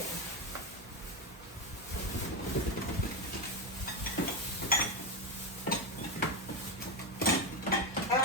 Oh,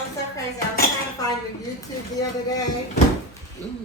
it's so crazy. I was trying to find your YouTube the other day.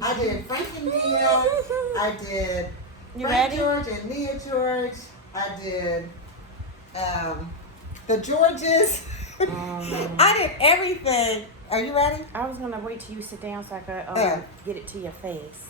I did Frank and Nia. I did Frank George and Nia George. I did the Georges. I did everything. Are you ready? I was gonna wait till you sit down so I could get it to your face.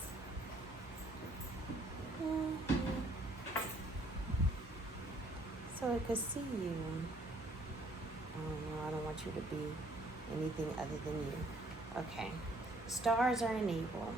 So I could see you. Oh no, I don't want you to be anything other than you. Okay. Stars are enabled.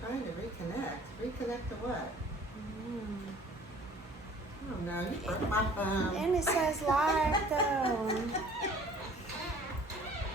Trying to reconnect. Reconnect to what? Oh no, you broke my phone. And it says live though.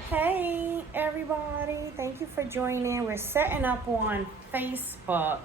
Hey everybody, thank you for joining. We're setting up on Facebook.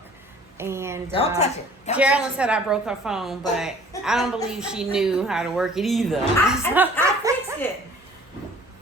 And Don't touch it. Geraldine said I broke her phone, but I don't believe she knew how to work it either. I fixed it.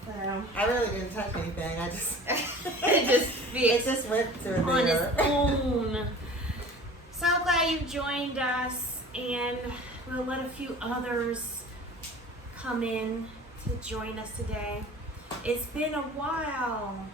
So, I really didn't touch anything. I just it just went through on there. its own. So glad you joined us, and we'll let a few others come in to join us today. It's been a while,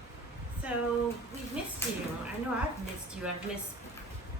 so we've missed you. I know I've missed you. I've missed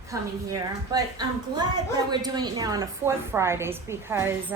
coming here, but I'm glad that we're doing it now on the fourth Fridays, because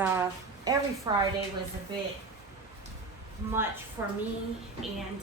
every Friday was a bit much for me and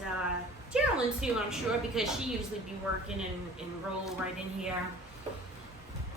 Geraldine too, I'm sure, because she usually be working and roll right in here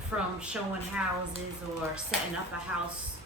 from showing houses or setting up a house.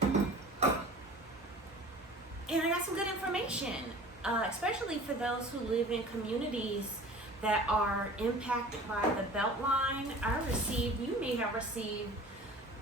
And I got some good information, especially for those who live in communities that are impacted by the Beltline. You may have received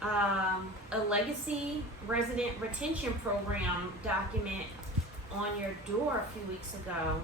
a Legacy Resident Retention Program document on your door a few weeks ago.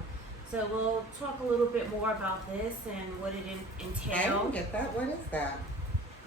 So we'll talk a little bit more about this and what it entails. I didn't get that. What is that?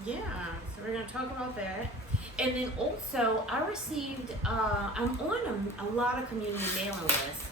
Yeah, so we're going to talk about that. And then also, I received, I'm on a lot of community mailing lists,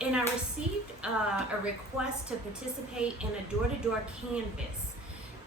and I received a request to participate in a door-to-door canvas.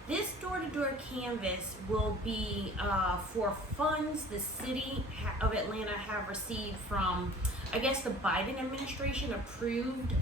This door-to-door canvas will be for funds the city of Atlanta have received from, I guess the Biden administration approved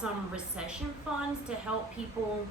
some recession funds to help people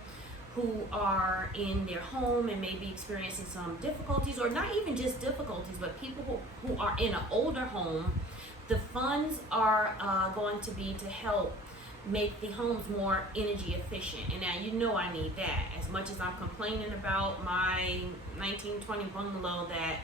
who are in their home and maybe experiencing some difficulties, or not even just difficulties, but people who are in an older home. The funds are going to be to help make the homes more energy efficient. And now you know I need that. As much as I'm complaining about my 1920 bungalow that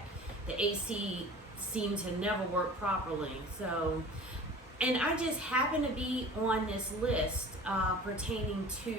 the AC seems to never work properly. So, and I just happen to be on this list pertaining to,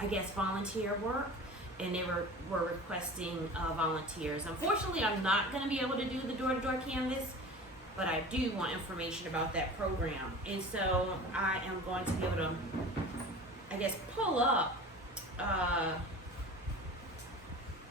I guess, volunteer work, and they were requesting volunteers. Unfortunately, I'm not going to be able to do the door-to-door canvas, but I do want information about that program. And so I am going to be able to, I guess, pull up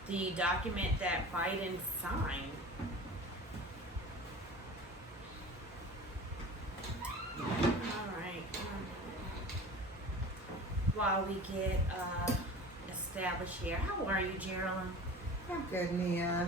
the document that Biden signed. All right. While we get established here. How are you, Geraldine? I'm good, Nia.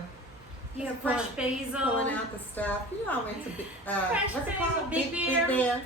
You have fresh basil. Pulling out the stuff. You know, I went to Fresh what's it basil, called? Big Bear.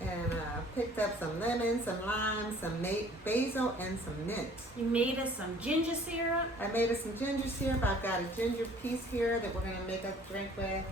And picked up some lemon, some lime, some basil, and some mint. You made us some ginger syrup. I made us some ginger syrup. I've got a ginger piece here that we're going to make us drink with.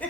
She's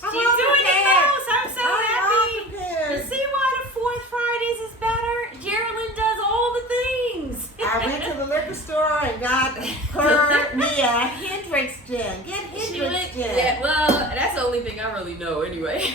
doing the most. I'm so happy. Prepared. You see why the fourth Fridays is better? Geraldine does all the things. I went to the liquor store and got me a Hendrix gin. Get Hendrix gin. Yeah, well, that's the only thing I really know anyway.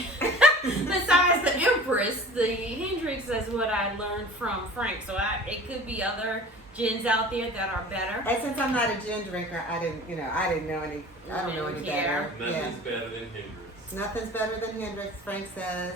Besides the Empress, the Hendrix is what I learned from Frank. So it could be other gins out there that are better. And since I'm not a gin drinker, I didn't know any. I don't know any better. Nothing's better than Hendrix. Nothing's better than Hendrix, Frank says.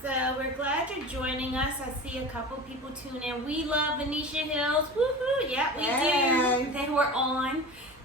So we're glad you're joining us. I see a couple people tune in. We love Venetia Hills. Woohoo! Yeah, we do. They were on.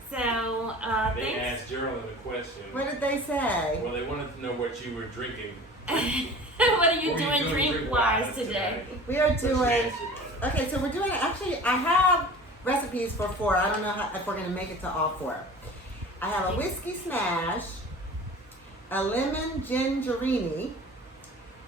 So They thanks. asked Geraldine a question. What did they say? Well, they wanted to know what you were drinking. What are you doing drink-wise today? We are doing, okay, so we're doing, actually, I have recipes for 4. I don't know if we're going to make it to all 4. I have a whiskey smash, a lemon gingerini,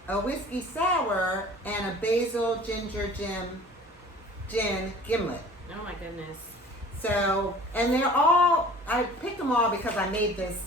a whiskey sour, and a basil ginger gin gimlet. Oh my goodness. So, and they're all, I picked them all because I made this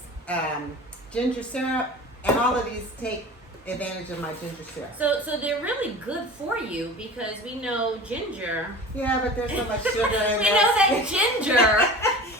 ginger syrup, and all of these take advantage of my ginger syrup. So they're really good for you because we know ginger. Yeah, but there's so much sugar in We this. know that ginger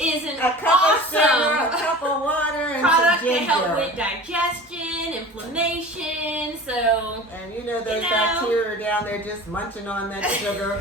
is an A cup of sugar, a awesome cup of water, and product some to ginger. help with digestion, inflammation. So And you know those You know. bacteria are down there just munching on that sugar.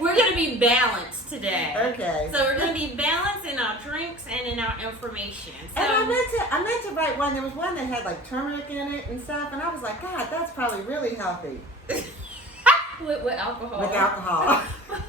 we're gonna be balanced today. Okay. So we're gonna be balanced in our drinks and in our information. So And I meant to write one. There was one that had like turmeric in it and stuff, and I was like, God, that's probably really healthy With alcohol. with alcohol.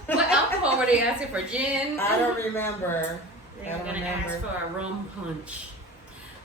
What alcohol were they asking for? Gin? I don't remember. they're I don't gonna remember. ask for a rum punch.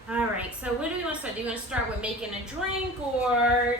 All right. So what do we want to start? Do you want to start with making a drink or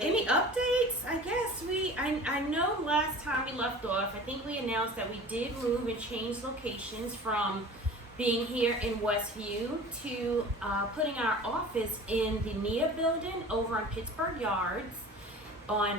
any updates? I guess I know last time we left off, I think we announced that we did move and change locations from being here in Westview to putting our office in the NIA building over on Pittsburgh Yards on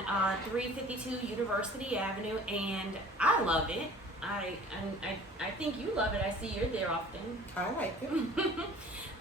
352 University Avenue, and I love it. I think you love it. I see you're there often. I like it.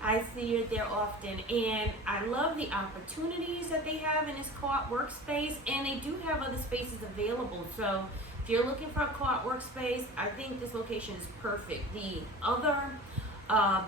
I see you're there often, and I love the opportunities that they have in this co-op workspace, and they do have other spaces available. So if you're looking for a co-op workspace, I think this location is perfect. The other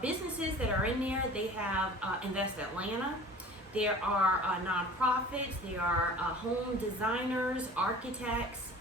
businesses that are in there, they have Invest Atlanta. There are nonprofits. There are home designers, architects,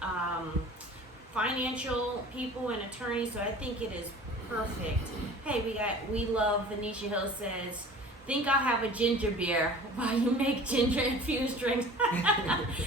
financial people, and attorneys. So I think it is perfect. Hey, we love Venetia Hill says, think I'll have a ginger beer while you make ginger infused drinks.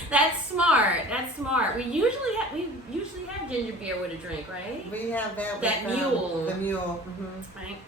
That's smart. That's smart. We usually have ginger beer with a drink, right? We have that. That with, mule. The mule. Mm-hmm. Right.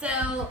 So,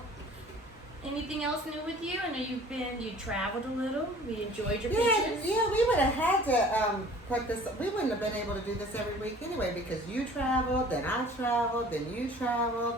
anything else new with you? I know you traveled a little. We enjoyed your pictures. Yeah, we would have had to put this. We wouldn't have been able to do this every week anyway because you traveled, then I traveled, then you traveled.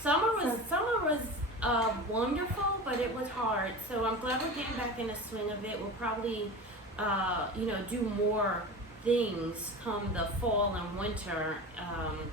Summer was wonderful, but it was hard. So I'm glad we're getting back in the swing of it. We'll probably, do more things come the fall and winter,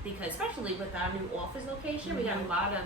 because especially with our new office location, we got a lot of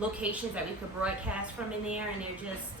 locations that we could broadcast from in there, and they're just,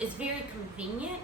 it's very convenient,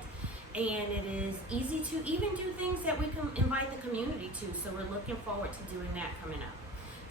and it is easy to even do things that we can invite the community to. So we're looking forward to doing that coming up.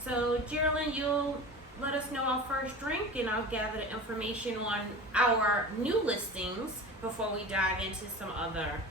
So Geraldine, you'll let us know our first drink, and I'll gather the information on our new listings before we dive into some other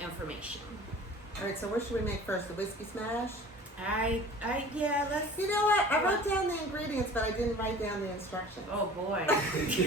information. All right, so what should we make first? The whiskey smash? Yeah, let's. You know what? I wrote down the ingredients, but I didn't write down the instructions. Oh boy. See, these be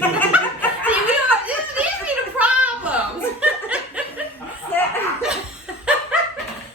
the problems.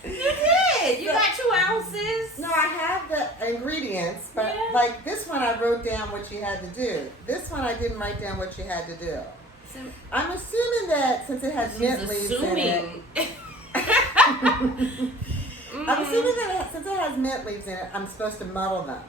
You did. You got 2 ounces. No, I have the ingredients, but Yeah. like this one, I wrote down what you had to do. This one, I didn't write down what you had to do. So, I'm assuming that since it has mint leaves in it, I'm assuming that since it has mint leaves in it, I'm supposed to muddle them.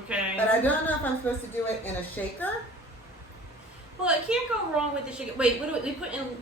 Okay. But I don't know if I'm supposed to do it in a shaker. Well, it can't go wrong with the sugar. Wait, what do we put in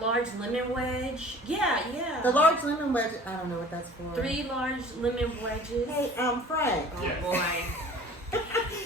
large lemon wedge? Yeah. The large lemon wedge, I don't know what that's for. 3 large lemon wedges. Hey, Frank. Oh Yes. boy. Can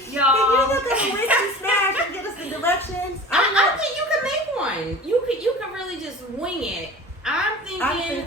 you Y'all. look at the whiskey smash and give us the directions? I think you can make one. You can really just wing it. I'm thinking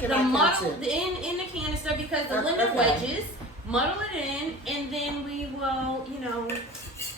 the I can muddle too. in the canister, because the Okay. lemon wedges, muddle it in, and then we will,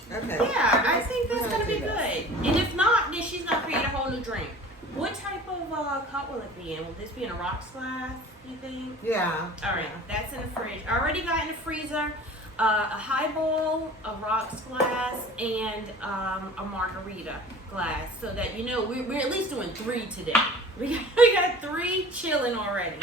Okay. yeah, I think that's We're gonna gonna be do good. that. And if not, then she's gonna create a whole new drink. What type of cup will it be in? Will this be in a rocks glass, you think? Yeah. All right, that's in the fridge. I already got in the freezer a highball, a rocks glass, and a margarita glass, so that we're at least doing 3 today. We got 3 chilling already.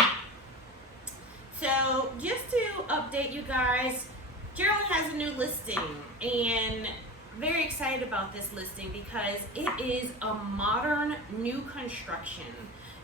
So just to update you guys, Geraldine has a new listing, and very excited about this listing because it is a modern new construction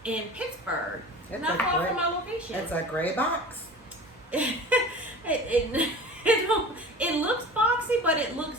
in Pittsburgh, It's not a far great- from my location. It's a gray box. It looks boxy, but it looks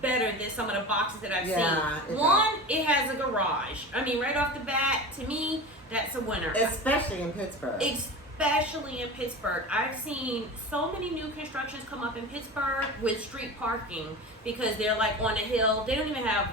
better than some of the boxes that I've Yeah, seen. it One, it has a garage. I mean, right off the bat, to me, that's a winner. Especially in Pittsburgh. Especially in Pittsburgh. I've seen so many new constructions come up in Pittsburgh with street parking because they're like on a hill. They don't even have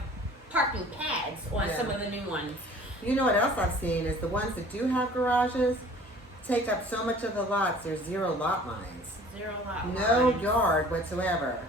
parking pads on Yeah. some of the new ones. You know what else I've seen is the ones that do have garages take up so much of the lots, there's 0 lot lines. Zero lot No lines. yard whatsoever.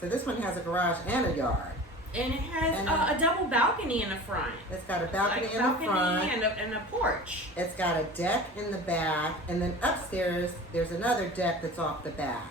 So this one has a garage and a yard. And it has And a double balcony in the front. It's got a balcony Like in the front. and a porch. It's got a deck in the back, and then upstairs there's another deck that's off the back.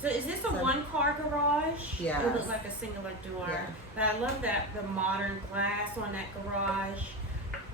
So is this a So- one-car garage? Yes. It looks like a singular door. Yeah. But I love the modern glass on that garage.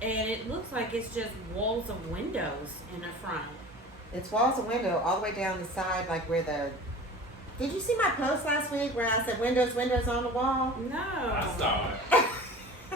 And it looks like it's just walls of windows in the front. It's walls and window all the way down the side, like where the. Did you see my post last week where I said windows on the wall? No. I saw it.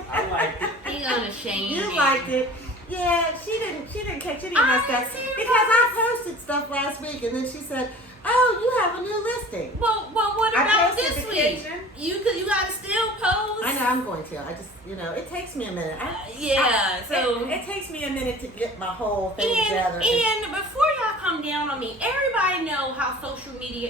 I liked it. He gonna shame You me. liked it. Yeah, she didn't catch any of my I stuff see your because I posted stuff last week, and then she said, "Oh, you have a new listing." Well, what I about posted this the week? kitchen. You gotta still post. I know I'm going to. I just, it takes me a minute. It takes me a minute to get my whole thing together. And before y'all come down on me, everybody know how social media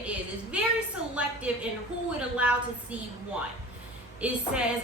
is. It's very selective in who it allowed to see what. It says,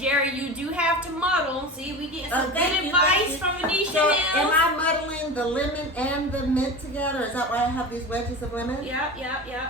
Jerry, you do have to muddle. See, we getting some good Thank you. advice from Anisha So, Hills. am I muddling the lemon and the mint together? Is that why I have these wedges of lemon? Yep.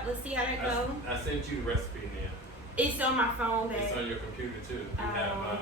Let's see how that goes. I sent you the recipe now. It's on my phone, It's babe. on your computer too. You have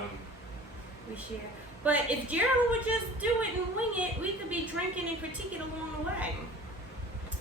We share. But if Gerald would just do it and wing it, we could be drinking and critiquing along the way.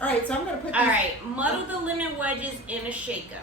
All right, so I'm going to put these. All right, muddle the lemon wedges in a shaker.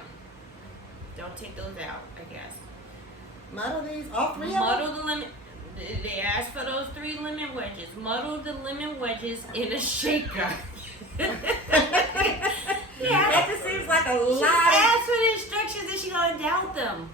Don't take those out, I guess. Muddle these, all 3 of them? Muddle the lemon. They asked for those 3 lemon wedges. Muddle the lemon wedges in a shaker. Yeah, that just seems like a She lot. asked for the instructions and she gonna doubt them.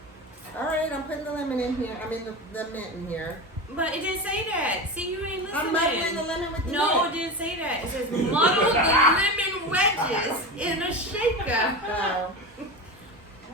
All right, I'm putting the lemon in here. I mean, the mint in here. But it didn't say that. See, you ain't listening. I'm muddling the lemon with the No, it mint. didn't say that. It says muddle the lemon wedges in a shaker. Oh.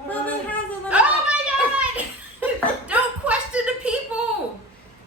Well, then how's the lemon? Oh my God! Don't question the people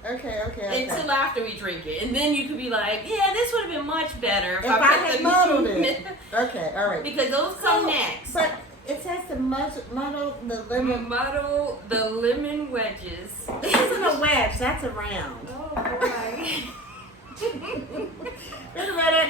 Okay. until after we drink it, and then you could be like, "Yeah, this would have been much better If I put had the muddled it. Okay, all right. because those come next." But it says to muddle the lemon. Muddle the lemon wedges. This isn't a wedge, that's a round. Oh boy!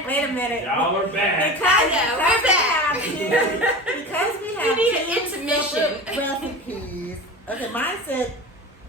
Wait a minute. Y'all are back. Because we have We need an 2 intermission. separate recipes. Okay, mine said,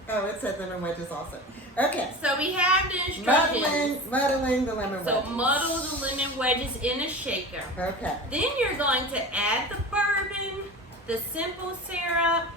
it said lemon wedges also. Okay, So we have the instructions. muddling the lemon So wedges. muddle the lemon wedges in a shaker. Okay, Then you're going to add the bourbon, the simple syrup,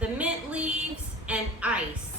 the mint leaves, and ice,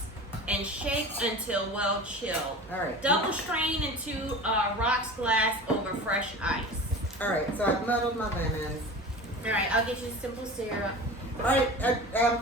and shake until well chilled. all right. Double strain into rocks glass over fresh ice. All right, so I've muddled my lemons. All right, I'll get you the simple syrup. All right,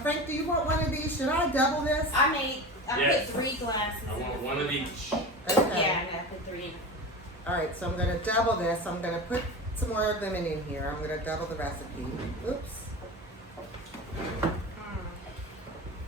Frank, do you want one of these? Should I double this? I Yes. put 3 glasses. I want one of each. Okay. Yeah, I put 3. All right, so I'm going to double this. I'm going to put some more lemon in here. I'm going to double the recipe. Oops.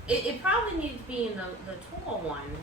It probably needs to be in the tall one,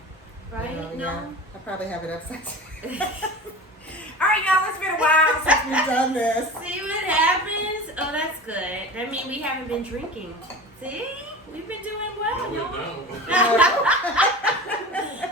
right? Yeah, No? I probably have it upside down. All right, y'all, it's been a while since we've done this. See what happens? Oh, that's good. That means we haven't been drinking. See? We've been doing well, No, we y'all. don't.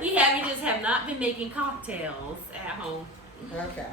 We just have not been making cocktails at home. Okay.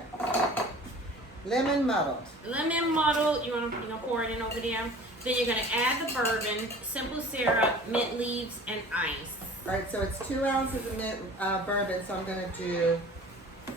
Lemon muddled. Lemon muddle, you gonna pour it in over there. Then you're gonna add the bourbon, simple syrup, mint leaves, and ice. All right, so it's 2 ounces of mint bourbon, so I'm going to do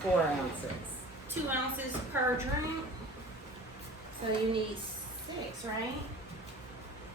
4 ounces. 2 ounces per drink. So you need 6, right?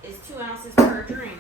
It's 2 ounces per drink.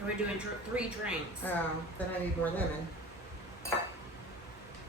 And we're doing 3 drinks. Then I need more lemon.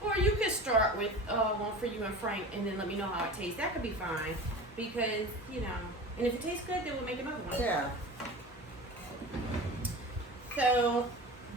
Or you could start with one for you and Frank and then let me know how it tastes. That could be fine. Because, and if it tastes good, then we'll make another one. Yeah. So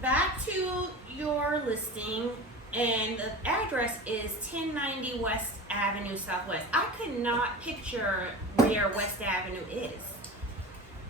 back to your listing, and the address is 1090 West Avenue Southwest. I could not picture where West Avenue is.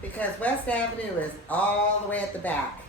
Because West Avenue is all the way at the back.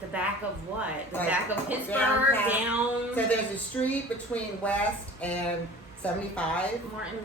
The back of what? The Like, back of Pittsburgh, past- down So there's a street between West and 75. Martin.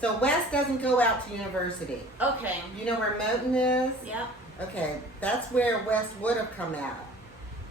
So West doesn't go out to University. Okay. You know where Moton is? Yep. Okay, that's where West would have come out.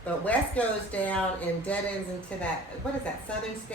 But West goes down and dead ends into that, what is that, southeast,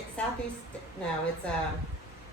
no, it's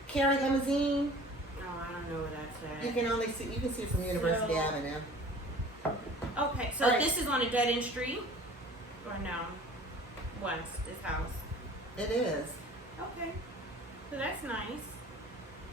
Cary Limousine. Oh, I don't know where that's You at. can only see, you can see from University So- Avenue. Okay, so All right. this is on a dead end street? Or no? West, this house. It is. Okay. So that's nice.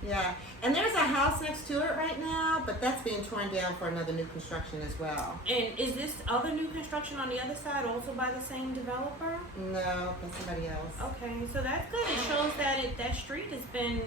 Yeah, and there's a house next to it right now, but that's being torn down for another new construction as well. And is this other new construction on the other side also by the same developer? No, that's somebody else. Okay, so that's good. It shows that that street has been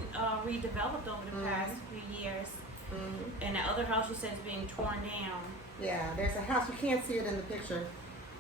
redeveloped over the Mhm. past few years. Mhm. And the other house you said is being torn down. Yeah, there's a house. You can't see it in the picture.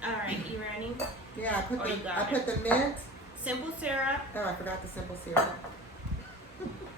All right, you ready? Yeah, I put Oh, you the got put the mint. Simple syrup, Oh, I forgot the simple syrup.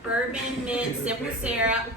bourbon, mint, simple syrup.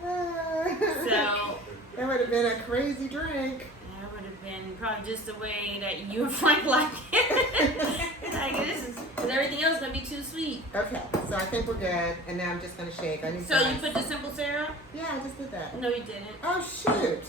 So That would have been a crazy drink. that would have been probably just the way that you and Frank like it. Like this is, cause everything else is gonna be too sweet. Okay, so I think we're good. And now I'm just gonna shake. I need So some you ice. put the simple syrup? Yeah, I just did that. No, you didn't. Oh shoot!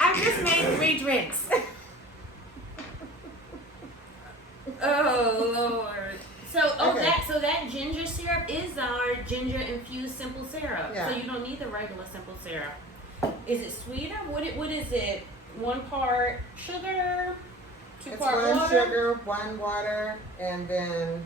I just made 3 drinks. Oh Lord. Okay. So that ginger syrup is our ginger infused simple syrup. Yeah. So you don't need the regular simple syrup. Is it sweeter? What is it? 1 part sugar, 2 It's part 1 water. sugar, 1 water, and then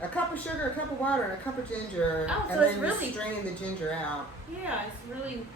a cup of sugar, a cup of water, and a cup of ginger. Oh, so and it's then really- you're straining the ginger out. Yeah, it's really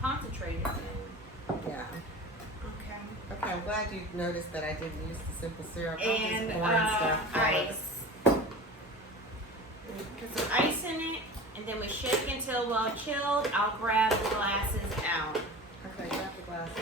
concentrated. Yeah. Okay. Okay, I'm glad you noticed that I didn't use the simple syrup. I'll just And pour in stuff all over. ice. Put some ice in it, and then we shake until well chilled. I'll grab the glasses out. Okay, grab the glasses.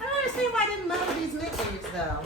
I don't understand why I didn't muddle these mint leaves though.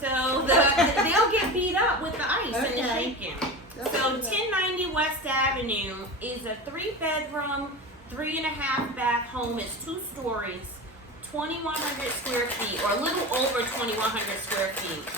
So they'll get beat up with the ice and the Okay. shaking. That's So good. 1090 West Avenue is a 3-bedroom, 3.5 bath home. It's 2 stories, 2,100 square feet, or a little over 2,100 square feet.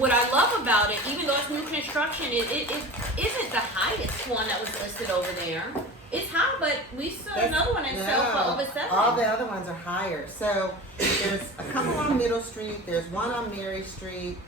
What I love about it, even though it's new construction, it isn't the highest one that was listed over there. It's high, but we saw another one that sold for over 7. All the other ones are higher. So there's a couple on Middle Street, there's one on Mary Street,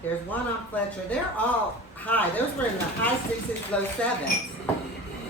there's one on Fletcher. They're all high. Those were in the high 6s, low 7s.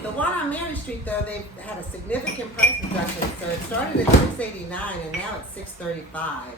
The one on Mary Street, though, they had a significant price reduction. So it started at $689 and now it's $635.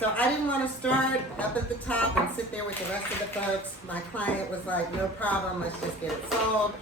So I didn't want to start up at the top and sit there with the rest of the folks. My client was like, no problem, let's just get it sold.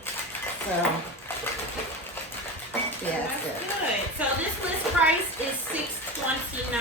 So, yeah, That's it's good. good. So this list price is $629.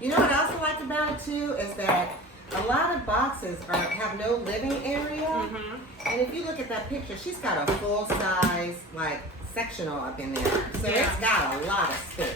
You know what I also like about it too is that a lot of boxes have no living area. Mm-hmm. And if you look at that picture, she's got a full size like sectional up in there. So Yeah. it's got a lot of space.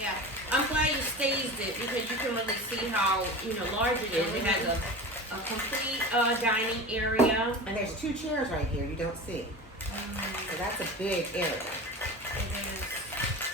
Yeah, I'm glad you staged it because you can really see how large it is. It has a complete dining area. And there's 2 chairs right here you don't see. So that's a big area. It is.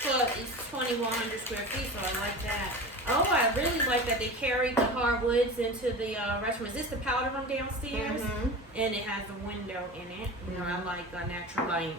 So it's 2,100 square feet, so I like that. Oh, I really like that they carried the hardwoods into the restroom. Is this the powder room downstairs? Mhm. And it has a window in it. I like natural light.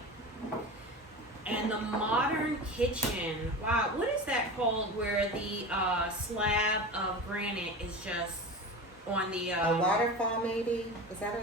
And the modern kitchen. Wow, what is that called where the slab of granite is just on the A waterfall maybe? Is that a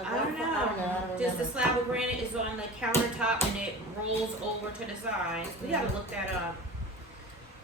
I don't waterfall? know. I don't know. I don't Just the remember. slab of granite is on the countertop and it rolls over to the side. We gotta look that up.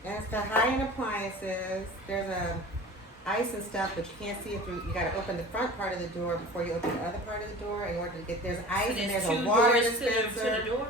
And it's got high-end appliances. There's a ice and stuff, but you can't see it through. You got to open the front part of the door before you open the other part of the door in order to get. There's ice So and there's 2 a water doors to dispenser. the door.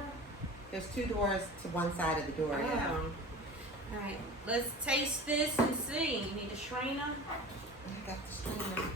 There's 2 doors to one side of the door. Yeah. All right, let's taste this and see. You need a strainer. I got the strainer.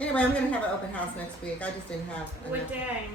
Anyway, I'm gonna have an open house next week. I just didn't have What enough. day?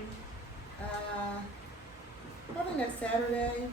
Probably next Saturday.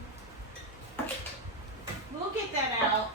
We'll get that out.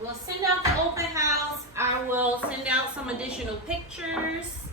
We'll send out the open house. I will send out some additional pictures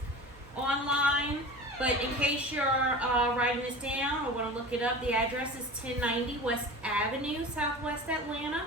online. But in case you're writing this down or want to look it up, the address is 1090 West Avenue, Southwest Atlanta.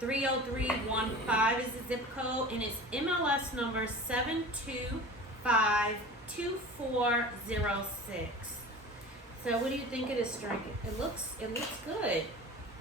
30315 is the zip code, and it's MLS number 7252406. So what do you think of this drink? It looks good.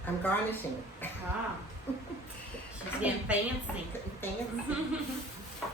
I'm garnishing it. Ah, she's getting fancy. Fancy.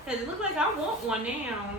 Cause it looks like I want one now.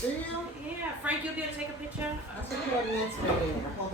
Do you? Yeah, Frank, you'll be able to take a picture. I'll take it on next week in there. Hold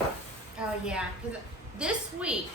on. Oh yeah, because this week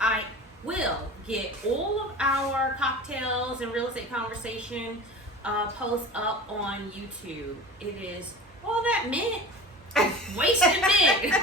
I will get all of our cocktails and real estate conversation posts up on YouTube. It is all that mint, wasted mint.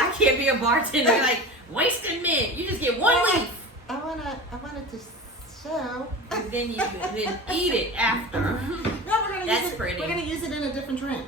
I can't be a bartender like wasted mint. You just get one leaf I wanted to show. and then eat it after. No, we're gonna That's use it. pretty. We're gonna use it in a different drink.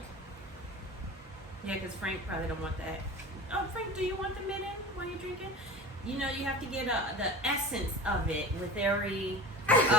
Yeah, because Frank probably don't want that. Oh, Frank, do you want the mint in while you're drinking? You know, you have to get the essence of it with every with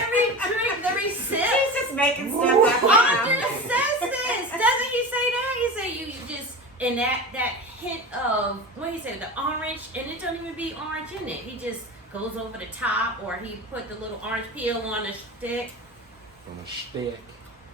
every drink, every sip. He's just making stuff up now. Andre says this. Doesn't he say that? He say you just and that hint of what he said, the orange, and it don't even be orange in it. He just goes over the top, or he put the little orange peel on the stick. On a stick.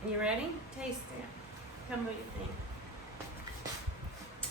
You ready? Taste it. Tell me what you think.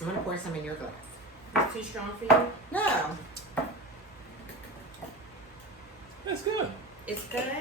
I'm gonna pour some in your glass. It's too strong for you? No. That's good. It's good.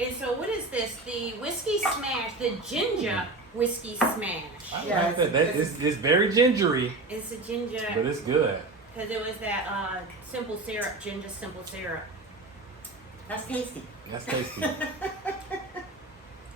And so what is this? The whiskey smash, the ginger whiskey smash. I Yeah, like that. It's very gingery, It's a ginger, but it's good. because it was that simple syrup, ginger simple syrup. That's tasty. That's tasty.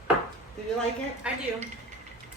Do you like it? I do.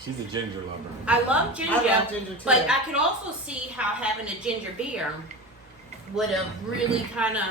She's a ginger lover. I love ginger, I love ginger too. but I could also see how having a ginger beer would have really kind of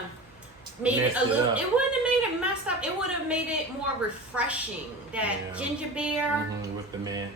made it Messed a it little. up. It wouldn't have made it messed up. It would have made it more refreshing. That Yeah. ginger beer. With the mint.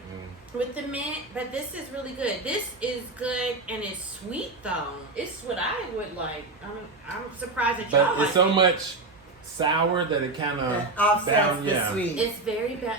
With the mint, but this is really good. This is good and it's sweet though. It's what I would like. I'm surprised that y'all But like it's so it. much sour that it kind of That offsets the sweet. It's very good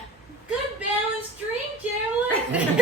balanced drink, Geraldine.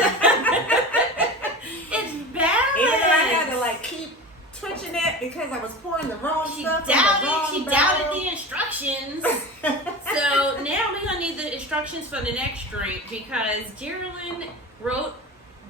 It's balanced. Even though I had to like keep twitching it because I was pouring the wrong She stuff in the wrong doubted bottle. the instructions. So now we're gonna need the instructions for the next drink because Geraldine wrote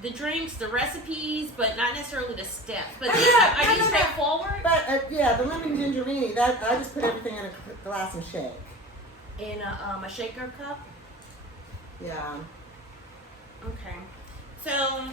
the drinks, the recipes, but not necessarily the steps. But these are No, these no. straightforward? But yeah, the lemon gingerini. That I just put everything in a glass and shake. In a shaker cup. Yeah. Okay. So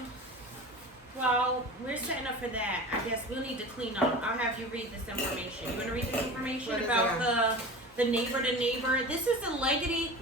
while we're setting up for that, I guess we'll need to clean up. I'll have you read this information. You want to read this information What is about the neighbor to neighbor? This is the legacy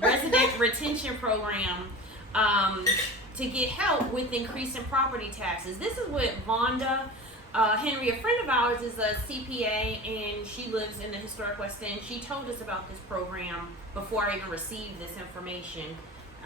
resident retention program to get help with increasing property taxes. This is what Vonda Henry, a friend of ours, is a CPA and she lives in the historic West End. She told us about this program before I even received this information.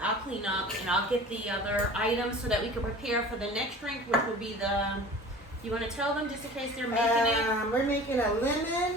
I'll clean up and I'll get the other items so that we can prepare for the next drink, which will be you want to tell them just in case they're making it? We're making a lemon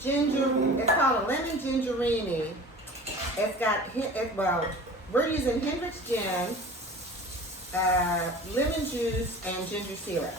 ginger. It's called a lemon gingerini. It's got we're using Hendrick's gin, lemon juice, and ginger syrup.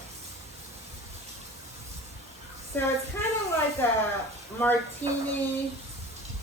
So it's kind of like a martini,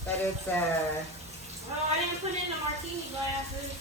but it's Well, I didn't put in the martini glasses.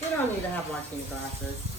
we don't need to have martini glasses.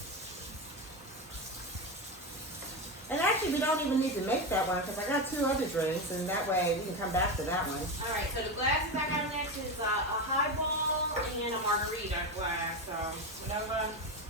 And actually, we don't even need to make that one because I got 2 other drinks, and that way we can come back to that one. All right, so the glasses I got next is a highball and a margarita glass. So whatever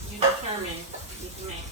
you determine, you can make.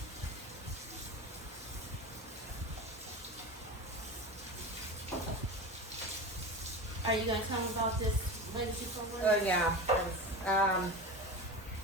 Are you gonna tell them about this legacy program? Oh yeah.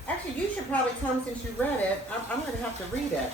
Actually, you should probably tell them since you read it. I'm going to have to read it.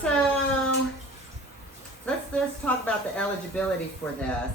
So let's talk about the eligibility for this.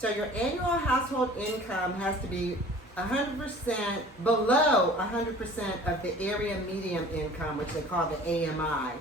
So your annual household income has to be 100% below 100% of the area median income, which they call the AMI,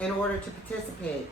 in order to participate.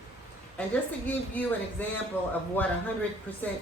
And just to give you an example of what 100%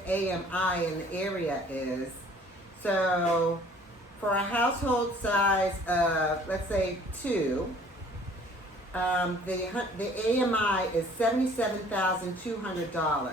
AMI in the area is, so for a household size of, let's say, 2, the AMI is $77,200.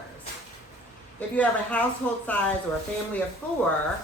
If you have a household size or a family of 4,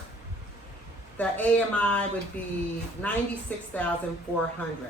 the AMI would be $96,400.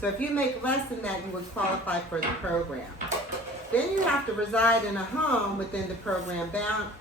So if you make less than that, you would qualify for the program. Then you have to reside in a home within the program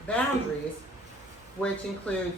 boundaries, which includes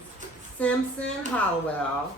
Simpson, Hollowell,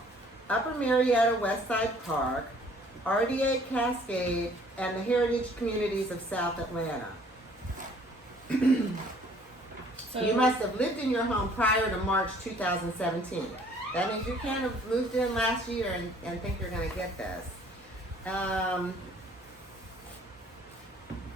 Upper Marietta, Westside Park, RDA Cascade, and the heritage communities of South Atlanta. So You must have lived in your home prior to March 2017. That means you can't have moved in last year and think you're going to get this.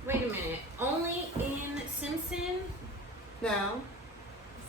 Wait a minute. Only in Simpson? No.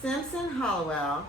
Simpson, Hollowell,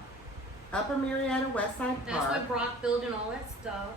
Upper Marietta, Westside That's Park. what Brock built and all that stuff.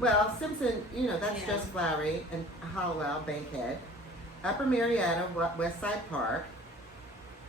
Well, Simpson, that's Yeah. Joseph Lowry and Hollowell, Bankhead. Upper Marietta, Westside Park.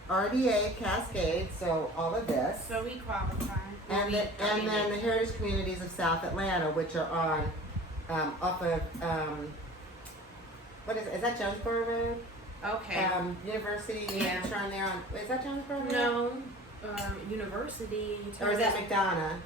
RDA, Cascade, so all of this. So we qualify. And then the heritage communities of South Atlanta, which are on, off of, what is that Jonesboro Road? Okay. University, Yeah. turn there on, is that Jonesboro Road? No. University. Or is that McDonough?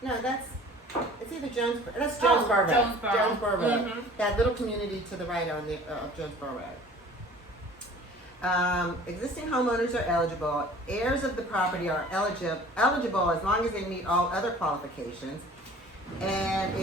No, it's either Jonesboro, that's Oh, Jonesboro Road. Jonesboro. Jonesboro Road. Mhm. That little community to the right on the, of Jonesboro Road. Existing homeowners are eligible. Heirs of the property are eligible as long as they meet all other qualifications. And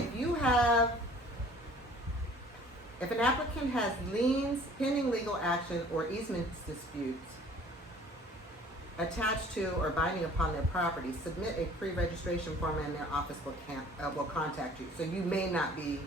if an applicant has liens, pending legal action, or easement disputes attached to or binding upon their property, submit a pre-registration form and their office will contact you. So you may not be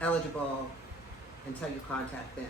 eligible until you contact them.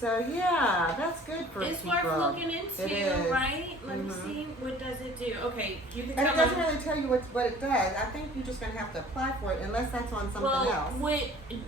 So yeah, that's good for It's people. worth looking into, It is. right? Let me Mhm. see. What does it do? Okay, you can And tell it doesn't me. really tell you what it does. I think you're just gonna have to apply for it unless that's on something Well, else. what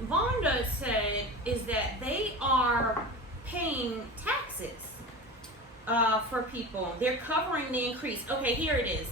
Vonda said is that they are paying taxes for people. They're covering the increase. Okay, here it is.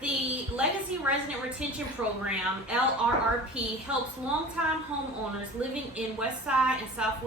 The Legacy Resident Retention Program, LRRP, helps longtime homeowners living in West Side and South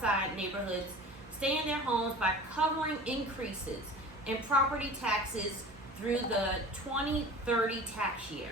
Side neighborhoods stay in their homes by covering increases in property taxes through the 2030 tax year.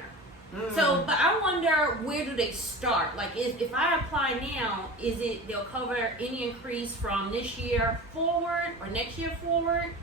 So, but I wonder, where do they start? Like, if I apply now, they'll cover any increase from this year forward or next year forward,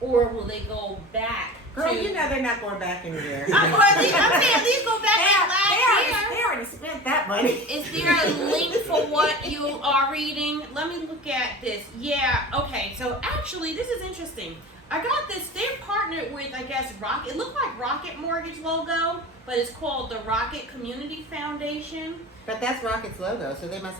or will they go back? Girl, to, they're not going back in there. I'm saying at least go back to last year. They already spent that money. Is there a link for what you are reading? Let me look at this. Yeah, okay. So actually, this is interesting. I got this. They're partnered with, I guess, Rocket. It looked like Rocket Mortgage logo, but it's called the Rocket Community Foundation. But that's Rocket's logo, so they must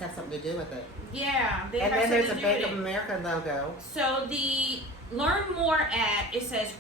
have something to do with it. Yeah, they And have then there's a something to do Bank with of it. America logo. So learn more at, it says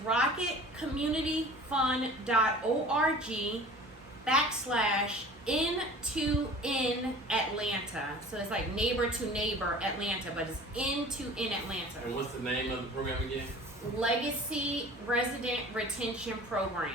rocketcommunityfund.org/N2N Atlanta. So it's like neighbor to neighbor Atlanta, but it's N2N Atlanta. And what's the name of the program again? Legacy Resident Retention Program.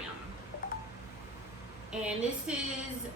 And this is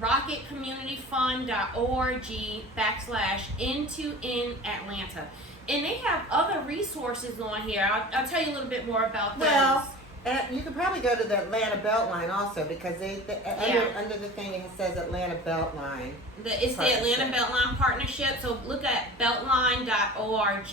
rocketcommunityfund.org/N2N Atlanta. And they have other resources on here. I'll tell you a little bit more about those. Well, you could probably go to the Atlanta Beltline also because Yeah. under the thing it says Atlanta Beltline. It's the Atlanta Beltline Partnership. So look at beltline.org.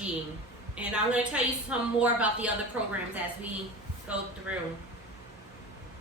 And I'm going to tell you some more about the other programs as we go through.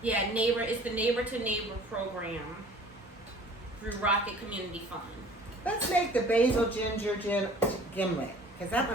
Yeah, it's the Neighbor to Neighbor program through Rocket Community Fund. Let's make the basil ginger gimlet because that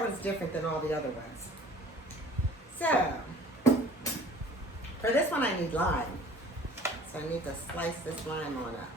one's different than all the other ones. So for this one I need lime. So I need to slice this lime on up.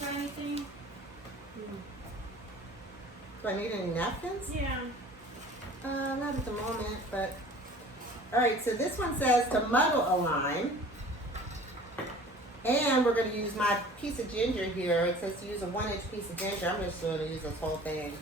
napkins or anything? Do I need any napkins? Yeah. Not at the moment, but. Alright, so this one says to muddle a lime. And we're going to use my piece of ginger here. It says to use a 1-inch piece of ginger. I'm just going to use this whole thing.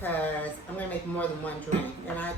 Because I'm going to make more than one drink. And I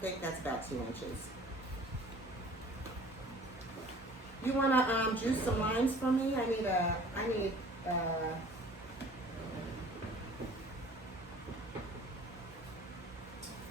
think that's about 2 inches. You want to juice some limes for me? I need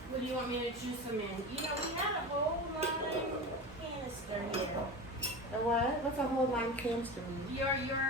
What do you want me to juice them in? You know, we had a whole lime canister here. a what? What's a whole lime canister mean? Your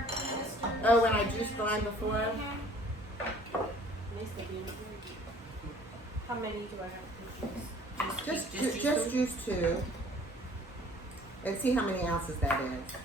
canister. Oh, when I juiced the lime before? Nice to be in. How many do I have to juice? Just juice 2. And see how many ounces that is.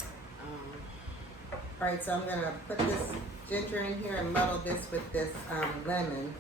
Alright, so I'm going to put this ginger in here and muddle this with this lemon.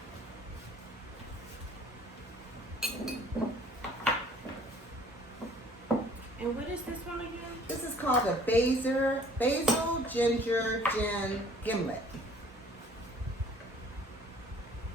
And what is this one again? This is called a basil ginger gin gimlet.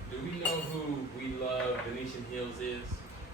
Do we know who We Love Venetian Hills is?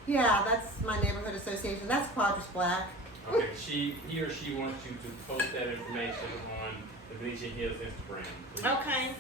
Yeah, that's my neighborhood association. That's Quadras Black. Okay, he or she wants you to post that information on the Venetian Hills Instagram. please. Okay.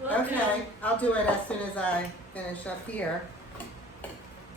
Will do. Okay, I'll do it as soon as I finish up here.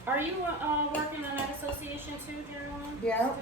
Are you working on that association too, Geraldine? Yeah.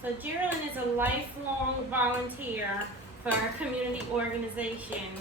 So Geraldine is a lifelong volunteer for our community organizations.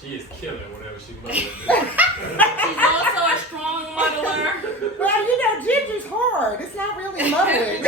She is killing whatever she muddles. She's also a strong muddler. Well, you know, ginger's hard. It's not really muddling.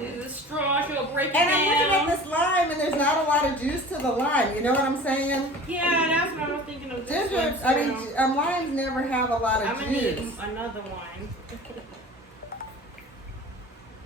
She's a straw. She'll break it And I'm looking down. at this lime, and there's not a lot of juice to the lime. You know what I'm saying? Yeah, that's what I was thinking of. This Ginger, one, I mean, too. limes never have a lot I'm of gonna need juice. another one.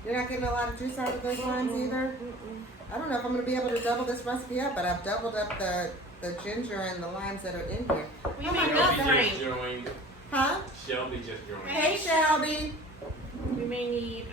You're not getting a lot of juice out of those limes either? I don't know if I'm going to be able to double this recipe up, but I've doubled up the ginger and the limes that are in here. We Oh may my need God, Shelby Frank. just joined. Huh? Shelby just joined. Hey, Shelby. We may need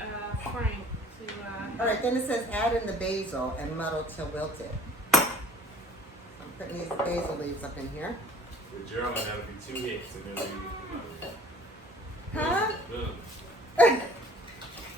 Frank to. All right, then it says add in the basil and muddle till wilted. So I'm putting these basil leaves up in here. With Geraldine, that'll be 2 hits and then we. Huh? Ugh.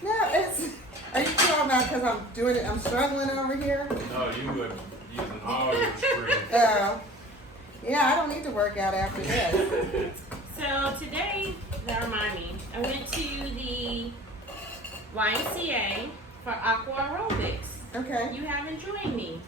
No, it's. Are you talking about because I'm doing it? I'm struggling over here. No, you were using all your strength. Oh. Yeah, I don't need to work out after this. So today, that remind me, I went to the YMCA for aqua aerobics. Okay. You haven't joined me.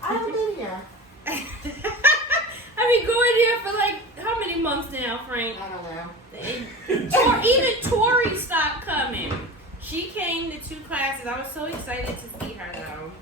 I haven't been here. I've been going there for like how many months now, Frank? I don't know. Even Tori stopped coming. She came to 2 classes. I was so excited to see her though.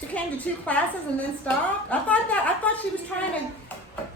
She came to 2 classes and then stopped. I thought she was trying to.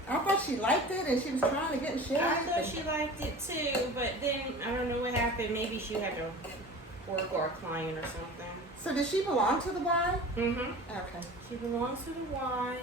I thought she liked it and she was trying to get in shape. I thought she liked it too, but then I don't know what happened. Maybe she had to work or a client or something. So does she belong to the Y? Mm-hmm. Okay. She belongs to the Y,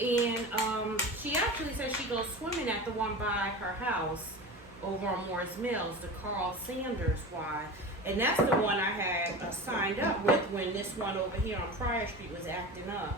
and she actually says she goes swimming at the one by her house over on Morris Mills, the Carl Sanders Y. And that's the one I had signed up with when this one over here on Pryor Street was acting up.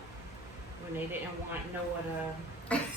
When they didn't want Noah to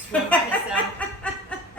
swim himself.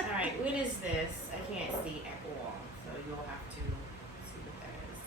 Alright, what is this? I can't see at all. So you'll have to see what that is.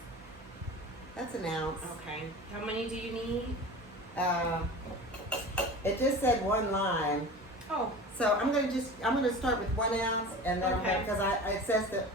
That's an ounce. Okay. How many do you need? It just said 1 lime. Oh, So I'm gonna start with 1 ounce and then Okay. because it says that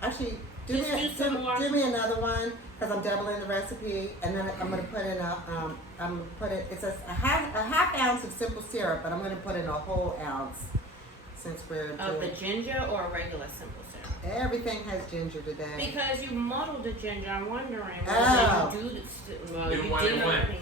actually Just do some more. do me another one because I'm doubling the recipe and then I'm gonna put in it says a half ounce of simple syrup, but I'm gonna put in a whole ounce since we're of the doing ginger or a regular simple syrup? everything has ginger today. Because you muddled the ginger, I'm wondering. Oh. Whether you do this, well, Do you one did and one. already.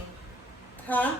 Huh?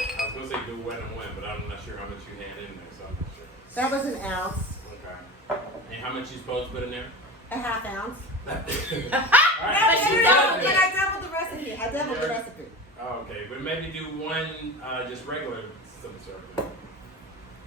I was gonna say do 1 and 1, but I'm not sure how much you had in there, so I'm not sure. That was an ounce, Okay. And how much you supposed to put in there? a half ounce. But you But doubled I doubled the recipe. I doubled the recipe. Oh, okay, but maybe do 1 just regular simple syrup.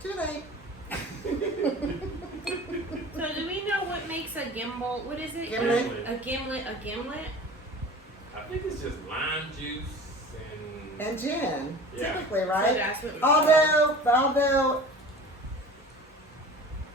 Too late. So do we know what makes a gimbal? What is it? Gimlet. A gimlet. A gimlet. I think it's just lime juice And gin, Yeah. typically, So right? that's what. Although,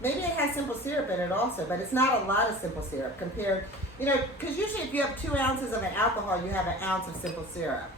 maybe it has simple syrup in it also, but it's not a lot of simple syrup compared, because usually if you have 2 ounces of an alcohol, you have an ounce of simple syrup.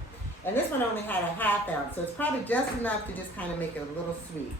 And this one only had a ½ ounce, so it's probably just enough to just kind of make it a little sweet.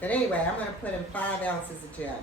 But anyway, I'm going to put in 5 ounces of gin.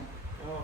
Oh.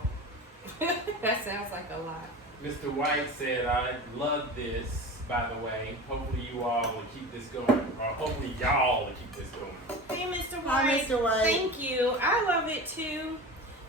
That sounds like a lot. Mr. White said, I love this, by the way. Hopefully you all will keep this going. Or hopefully y'all will keep this going. Hey, Mr. Hi, White. Mr. White. Thank you. I love it too.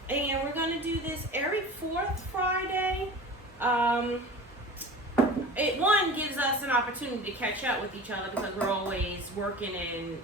And we're gonna do this every 4th Friday. It one gives us an opportunity to catch up with each other because we're always working and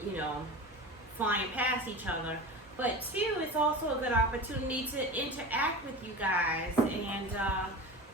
flying past each other. But 2, it's also a good opportunity to interact with you guys and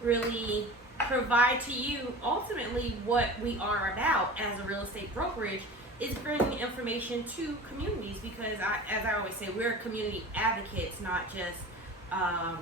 really provide to you ultimately what we are about as a real estate brokerage is bringing information to communities because as I always say, we're community advocates, not just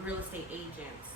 real estate agents.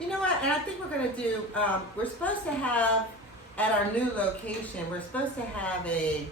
You know what? And I think we're going to do, we're supposed to have, at our new location, we're supposed to have a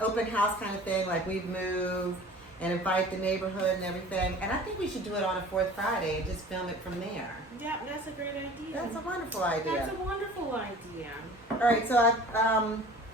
open house kind of thing, like we've moved and invite the neighborhood and everything. And I think we should do it on a 4th Friday and just film it from there. Yeah, that's a great idea. That's a wonderful idea. That's a wonderful idea. All right, so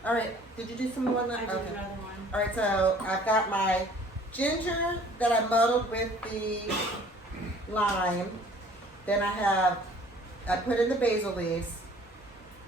all right, did you do some more? I did another one. All right, so I've got my ginger that I muddled with the lime. Then I put in the basil leaves.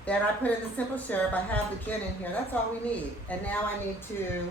Then I put in the simple syrup. I have the gin in here. That's all we need. And now I need to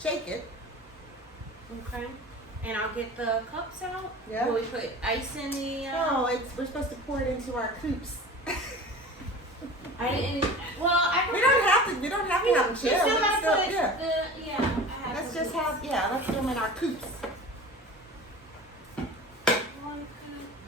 shake it. Okay. And I'll get the cups out. Yeah. Will we put ice in the? No, we're supposed to pour it into our coops. I didn't. Well, I. We don't have to. We don't have to have them We chill. still We gotta still- put yeah. the I have Let's to just put have let's do them in our coops. one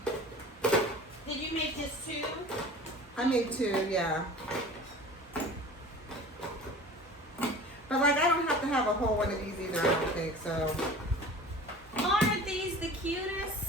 cup. Did you make this 2? I made 2, yeah. But like I don't have to have a whole one of these either, I don't think so. Aren't these the cutest?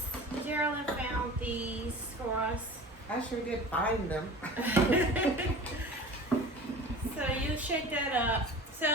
Geraldine found these for us. I sure did find them. So you shake that up. So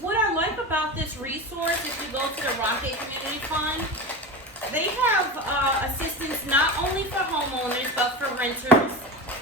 what I like about this resource, if you go to the Rocket Community Fund, they have assistance not only for homeowners but for renters.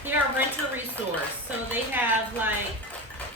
They are a renter resource. So they have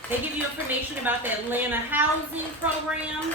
they give you information about the Atlanta housing programs,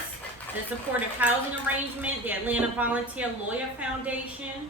the supportive housing arrangement, the Atlanta Volunteer Lawyer Foundation,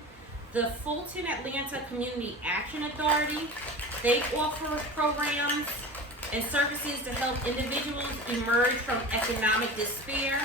the Fulton Atlanta Community Action Authority. They offer programs and services to help individuals emerge from economic despair,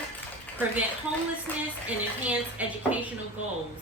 prevent homelessness, and enhance educational goals.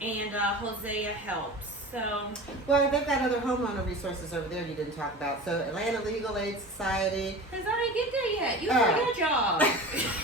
And Hosea helps. So, Well, they've got other homeowner resources over there you didn't talk about. So Atlanta Legal Aid Society. Because I didn't get there yet. You Oh. did your job.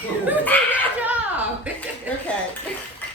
You did your job. Okay.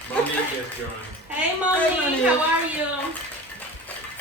Monique just joined. hey Monique, Monique. how are you?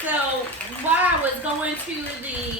So, while I was going to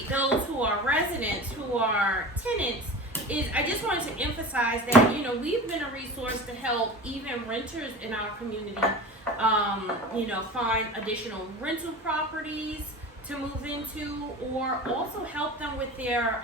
those who are residents, who are tenants, is I just wanted to emphasize that we've been a resource to help even renters in our community. Find additional rental properties to move into, or also help them with their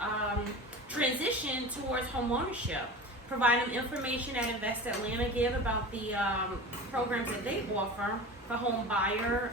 transition towards homeownership. Provide them information at Invest Atlanta Give about the programs that they offer for home buyer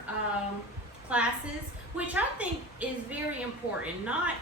classes, which I think is very important. I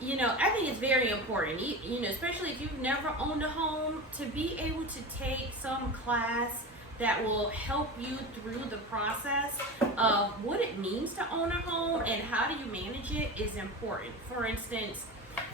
think it's very important, especially if you've never owned a home, to be able to take some class that will help you through the process of what it means to own a home and how do you manage it is important. For instance,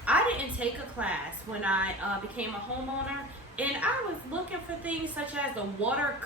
I didn't take a class when I became a homeowner, and I was looking for things such as the water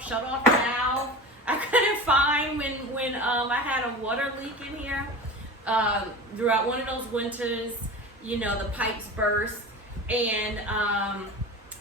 shut-off valve. I couldn't find when I had a water leak in here. Throughout one of those winters, the pipes burst, and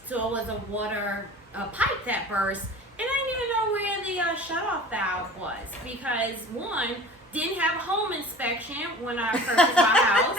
so it was a water pipe that burst, and I didn't even know where the shut-off valve was because one, didn't have a home inspection when I purchased my house.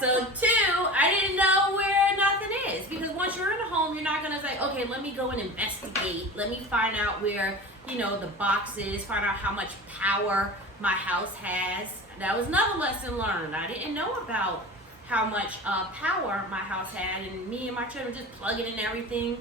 So 2, I didn't know where nothing is, because once you're in a home, you're not gonna say, okay, let me go and investigate. Let me find out where the box is, find out how much power my house has. That was another lesson learned. I didn't know about how much power my house had, and me and my children just plugging in everything,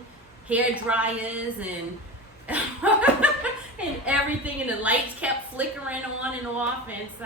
hair dryers and and everything, and the lights kept flickering on and off. And so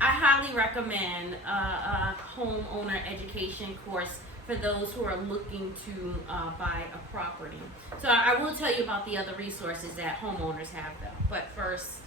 I highly recommend a homeowner education course for those who are looking to buy a property. So I will tell you about the other resources that homeowners have though. But first,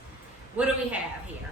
what do we have here?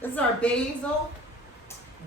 This is our basil,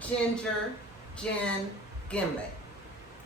ginger, gin, gimlet.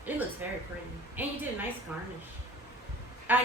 It looks very pretty. And you did a nice garnish. I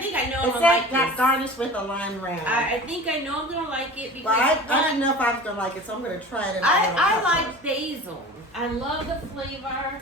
think I know I'm It's gonna that like got this. garnished with a lime round. I think I know I'm gonna like it because well, I didn't know if I was gonna like it, so I'm gonna try it. In a little I cup like basil. I love the flavor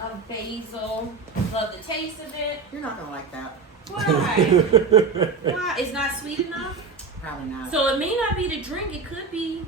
of basil. Love the taste of it. You're not gonna like that. Why? Why? It's not sweet enough? Probably not. So it may not be the drink, it could be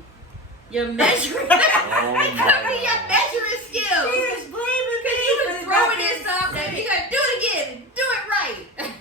your measuring. Oh It my could be your measuring skills. She was blaming Because me you for was the throwing goddamn this up and you gotta do it again. Do it right.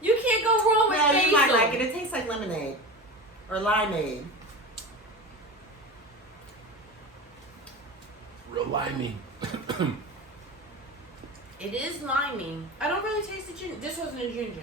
You can't go wrong with Well, basil. you might like it. It tastes like lemonade or limeade. Real limey. It is limey. I don't really taste the ginger. This wasn't a ginger.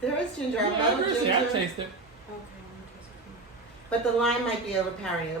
There is ginger. I Yeah, love I ginger. taste it. Okay, But the lime might be overpowering it.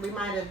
We might have.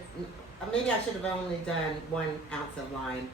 Maybe I should have only done 1 ounce of lime.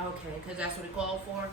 okay, because that's what it called for.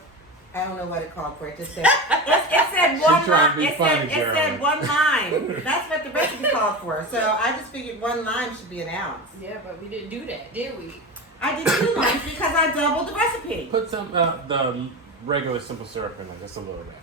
I don't know what it called for. It just said It said She one trying to line. be It funny, said Carolyn. one line. that's what the recipe called for. So I just figured 1 lime should be an ounce. Yeah, but we didn't do that, did we? I did 2 limes because I doubled the recipe. Put some the regular simple syrup in there, just a little bit.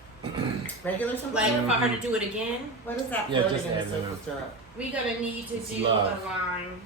Regular simple Like syrup. if I had to do it again, What is that? Yeah, floating just in the add simple that. syrup. we're gonna need to It's do love. a lime.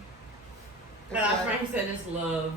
It's But love. Frank said it's love.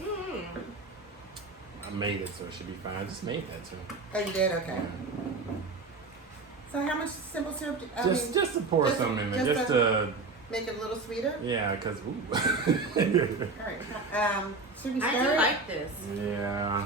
Mm. I made it, so it should be fine. I just made that too. Oh, you did? Okay. So how much simple syrup? Just to pour just- some in there, just just a- to make it a little sweeter. yeah, cause ooh. All right. Should we I stir do it? like this. Yeah.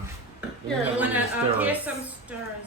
Here, Yeah, You wanna stir here's us. some stirs.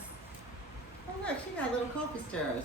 Oh look, she got little coffee stirrers.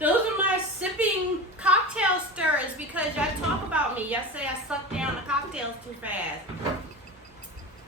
Those are my sipping cocktail stirrers because y'all talk about me. Y'all say I suck down the cocktails too fast.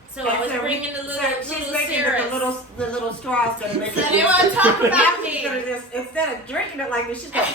So I was bringing the little she's little making syrups. the little straws gonna make So it. they want to talk about She's me. gonna just instead of drinking it like this, she's gonna.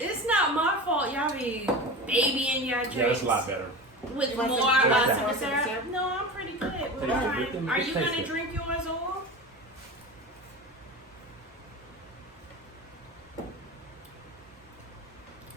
It's not my fault. Y'all be babying your drinks Yeah, it's a lot better. with You want more some- you want some simple more simple syrup. syrup? No, I'm pretty good with Taste it, mine. Rick, Are just you taste gonna it. drink yours all?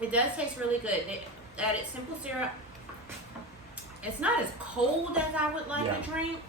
It does taste really good. They added simple syrup. It's not as cold as I would like Yeah. to drink.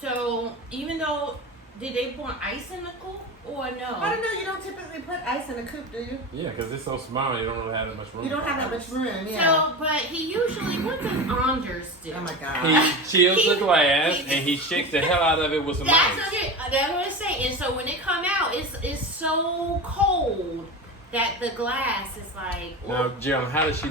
So even though, did they pour ice in the coupe or no? I don't know. You don't typically put ice in a coupe, do you? Yeah, because it's so small, you don't really have that much room. You don't for have that ice. much room. Yeah. So, but he usually, what does Anders do? Oh my god. He chills He- the glass he- and he shakes the hell out of it with some That's ice. okay. That's what I'm saying. And so when it come out, it's so cold that the glass is like. Now, Jill, how does she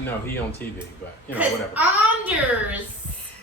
know he on TV? But you know, Because whatever. Anders.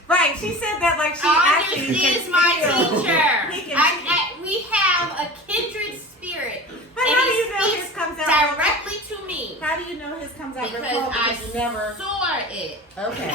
Right, she said that like she Anders actually is can my feel. teacher. He can- We have a kindred spirit. But and how do he you know speaks his comes out? directly to me. How do you know his comes out Because real cold? I Because you never. saw it. Okay.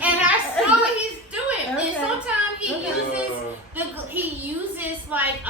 And I saw what he's doing. Okay. And sometimes he Okay. uses he uses like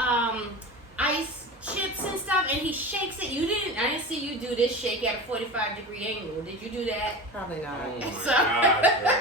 ice chips and stuff, and he shakes it. I didn't see you do this shake at a 45-degree angle. Did you do that? Probably not. Oh my So- God, girl.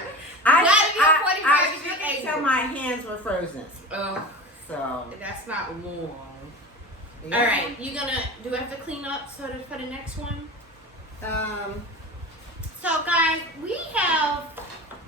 I, Not even I, 45 I degree shook angle. until my hands were frozen. Oh, So. that's not warm. Yeah. All right, do I have to clean up for the next one? So guys,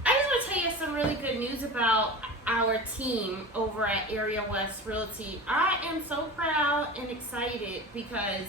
I just want to tell you some really good news about our team over at Area West Realty. I am so proud and excited because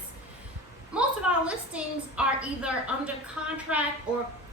most of our listings are either under contract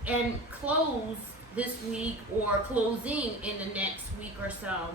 and close this week or closing in the next week or so.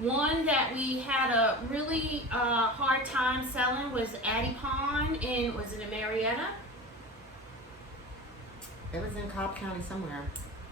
One that we had a really hard time selling was Addie Pond was it in Marietta? It was in Cobb County somewhere.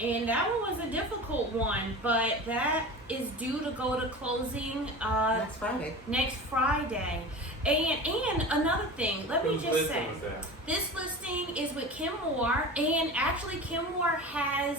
And that one was a difficult one, but that is due to go to closing Next Friday. next Friday. And another thing, let me Whose just listing say, was that? this listing is with Kim Moore, and actually Kim Moore has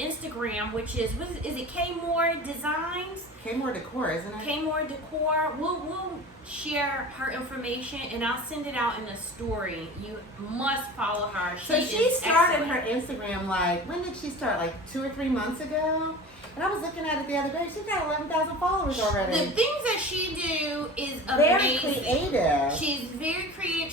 Instagram, which is it K Moore Designs? Kmore Decor, isn't it? K Moore Decor. We'll share her information, and I'll send it out in a story. You must follow her. So she is started excellent. her Instagram like, when did she start? Like 2 or 3 months ago? And I was looking at it the other day. She's got 11,000 followers The already. things that she do is Very amazing. creative. She's very creative.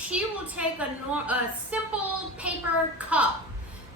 She will take a simple paper cup,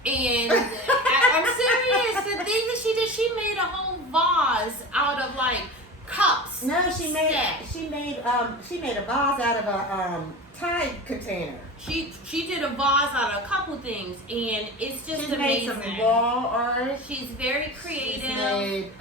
and I'm serious. The things that she did, she made a whole vase out of like cups. No, she made Yeah. she made a vase out of a Tide container. She did a vase out of a couple things, and it's just She made amazing. some wall art. She's very creative. She's made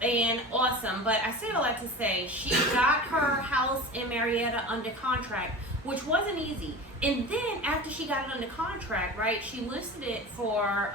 And awesome, but I say all that to say she got her house in Marietta under contract, which wasn't easy. And then after she got it under contract, right, she listed it for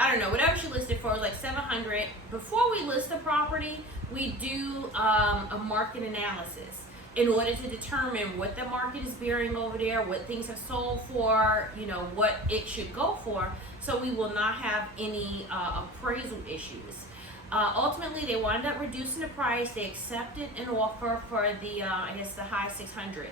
I don't know, whatever she listed for was like $700. Before we list the property, we do a market analysis in order to determine what the market is bearing over there, what things have sold for, you know, what it should go for, so we will not have any appraisal issues. Ultimately, they wound up reducing the price. They accepted an offer for the, I guess, the high 600s.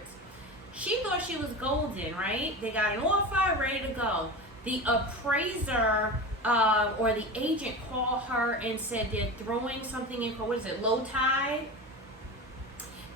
She thought she was golden, right? They got an offer, ready to go. The appraiser or the agent called her and said they're throwing something in for, what is it, low tide?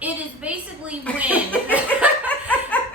It is basically when.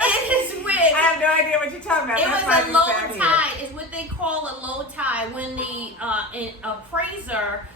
It is when. I have no idea what you're talking about. It That's why was a I low just sat here. tide. It's what they call a low tide when the an appraiser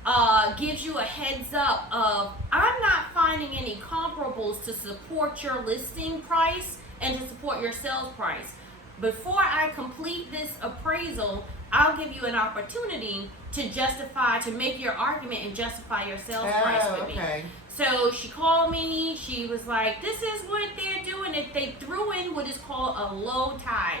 gives you a heads up of, I'm not finding any comparables to support your listing price and to support your sales price. Before I complete this appraisal, I'll give you an opportunity to justify, to make your argument and justify your sales price Oh, with me. okay. So she called me. She was like, this is what they're doing. If they threw in what is called a low tide.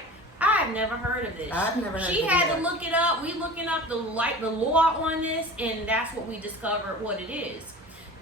I've never heard of this. I've never heard She of had that. to look it up. We looking up the law on this, and that's what we discovered what it is.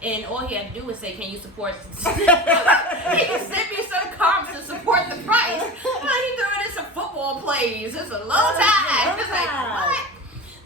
And all he had to do was say, can you support can you send me some comps to support the price? Well, he throwing in some football plays. It's a low tide. Low It's like, tide. what?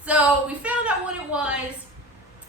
So we found out what it was.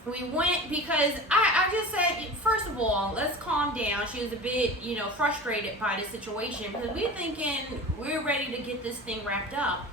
We went because I just said, first of all, let's calm down. She was a bit, frustrated by the situation because we're thinking we're ready to get this thing wrapped up.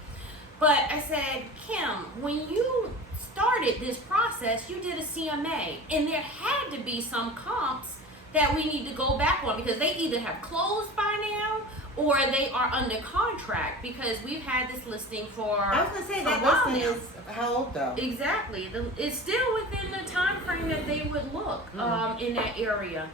But I said, Kim, when you started this process, you did a CMA, and there had to be some comps that we need to go back on because they either have closed by now or they are under contract because we've had this listing for I was gonna say a that while listing now. is how old though? Exactly. It's still within the time frame that they would look in that area.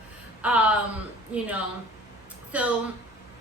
So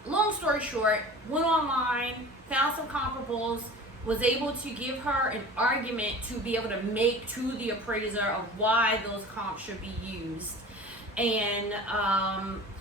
long story short, went online, found some comparables, was able to give her an argument to be able to make to the appraiser of why those comps should be used. And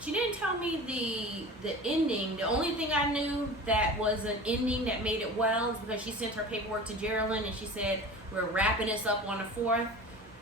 she didn't tell me the ending. The only thing I knew that was an ending that made it well is because she sent her paperwork to Geraldine and she said, we're wrapping this up on the 4th.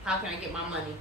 How can I get my money?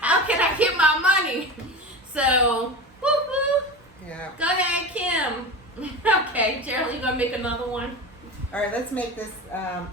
How can I get my money? So, woo-hoo. Yeah. Go ahead, Kim. Okay, Geraldine, you gonna make another one? All right, let's make this. All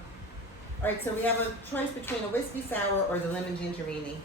right, so we have a choice between a whiskey sour or the lemon gingerini.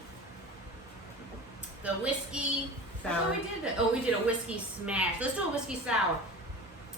The whiskey. I Sour. thought we did that. Oh, we did a whiskey smash. Let's do a whiskey sour.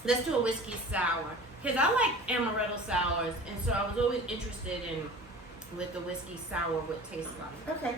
Let's do a whiskey sour. Because I like amaretto sours, and so I was always interested in what the whiskey sour would taste like. Okay.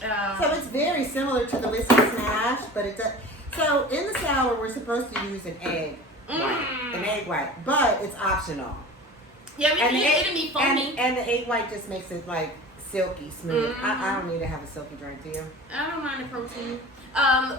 So it's very similar to the whiskey smash, but it does. So in the sour, we're supposed to use an egg white, an egg white, but it's optional. Yeah, we And can the use egg, it to be foamy. and the egg white just makes it like silky smooth. Mhm. I don't need to have a silky drink, do you? I don't mind the protein.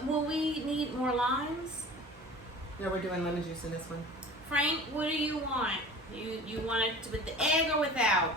Will we need more limes? No, we're doing lemon juice in this one. Frank, what do you want? You want it with the egg or without?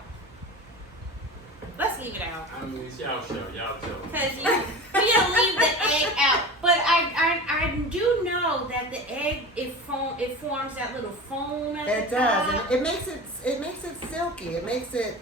Let's leave it out. I mean, it's y'all show. Y'all tell them. Because we gotta leave the egg out. But I do know that the egg, it forms that little foam at It the does, top. and it makes it silky. It makes it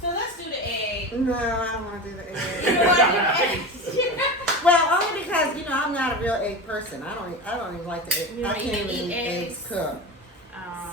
So let's do the egg. no, I don't want to do the You egg. don't want to do the egg? Well, only because I'm not a real egg person. I don't even like the egg. You I don't can't even even eat eat eggs eggs? cooked.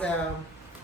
So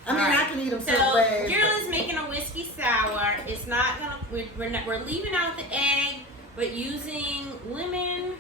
I mean, Alright. I can eat them So certain ways. Gerald's making a whiskey sour. It's not gonna. We're leaving out the egg, but using lemon,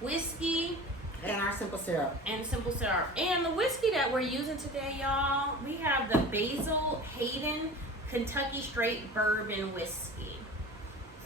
whiskey, And our simple syrup. and simple syrup. And the whiskey that we're using today, y'all, we have the Basil Hayden Kentucky Straight Bourbon Whiskey.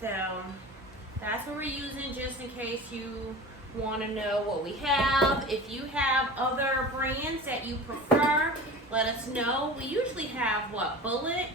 So that's what we're using, just in case you want to know what we have. If you have other brands that you prefer, let us know. We usually have Bullet.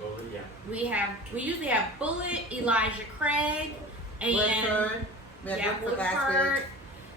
Bullet, yeah. We usually have Bullet, Elijah Craig, and Woodford. We had Woodford last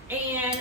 week. and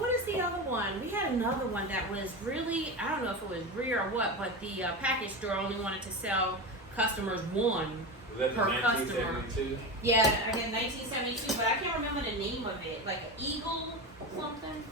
what is the other one? We had another one that was really, I don't know if it was rare or what, but the package store only wanted to sell customers one. Was that Per in customer. 1972? Yeah, I got 1972, but I can't remember the name of it. Like an Eagle something.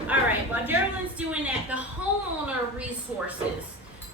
All right, while Geraldine's doing that, the homeowner resources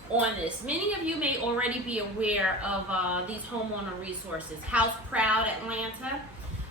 on this. Many of you may already be aware of these homeowner resources. House Proud Atlanta.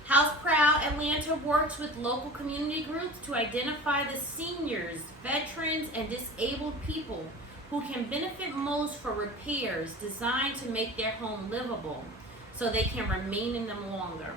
House Proud Atlanta works with local community groups to identify the seniors, veterans, and disabled people who can benefit most for repairs designed to make their home livable so they can remain in them longer.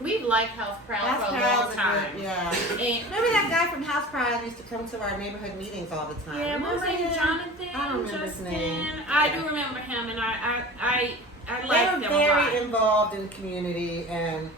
We've liked House Proud for a long time. Yeah. And Remember that guy from House Pride used to come to our neighborhood meetings all the time? yeah, Remember remember him? Jonathan? I don't remember his name. Justin? I do remember him, and I They like were them a very lot. involved in the community and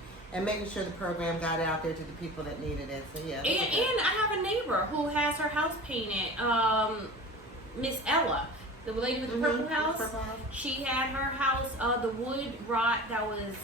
making sure the program got out there to the people that needed it. So yeah. And I have a neighbor who has her house painted. Miss Ella, the lady with the purple house. Purple house. She had her house, the wood rot that was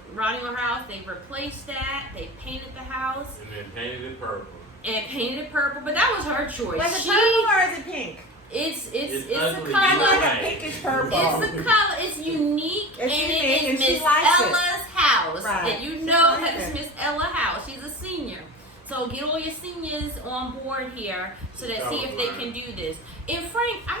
rotting her house. They replaced that. They painted the house And then painted it purple. and painted it purple. But that was her choice. Was it She- purple or is it pink? It's It's a ugly. color. It's Like a Right. pinkish purple. It's the color. It's unique, It's and unique, it and is she Miss likes it. Ella's house, Right. and you She know likes that it's it. Miss Ella's house. She's a senior, so get all your seniors on board here so that see if they can do this. And Frank, I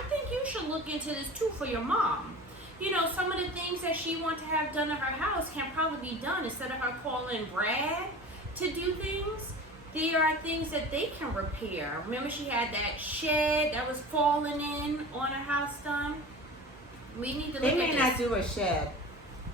think you should look into this too for your mom. You know, some of the things that she wants to have done at her house can probably be done instead of her calling Brad to do things. There are things that they can repair. Remember, she had that shed that was falling in on her house done. We need to look They at may this. not do a shed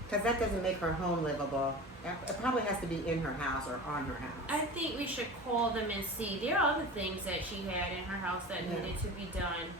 because that doesn't make her home livable. It probably has to be in her house or on her house. I think we should call them and see. There are other things that she had in her house that Yeah. needed to be done.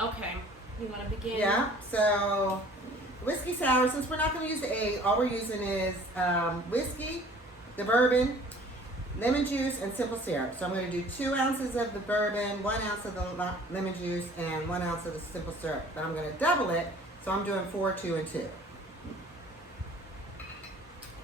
Okay. You want to begin? Yeah, so whiskey sour, since we're not going to use the egg, all we're using is whiskey, the bourbon, lemon juice, and simple syrup. So I'm going to do 2 ounces of the bourbon, 1 ounce of the lemon juice, and 1 ounce of the simple syrup. But I'm going to double it, so I'm doing 4, 2, and 2.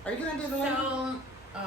Are you going to do the lemon? So,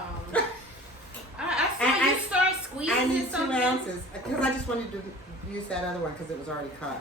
I saw I- you start squeezing I need 2 something. ounces because I just wanted to use that other one because it was already cut.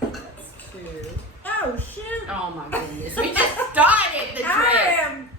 That's 2. Oh shoot! Oh my goodness. We just started the I trip. am.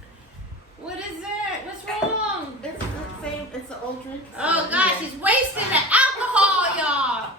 What is that? What's wrong? It's the same. It's an old drink. Oh gosh, she's wasting the alcohol, y'all.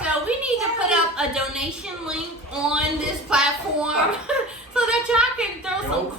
So we need to put up a donation link on this platform so that y'all can throw some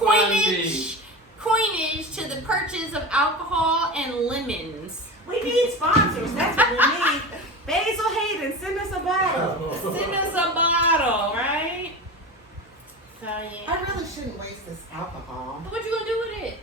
coinage to the purchase of alcohol and lemons. We need sponsors. That's what we need. Basil Hayden, send us a bottle. Send us a bottle, right? So yeah. I really shouldn't waste this alcohol. What you gonna do with it?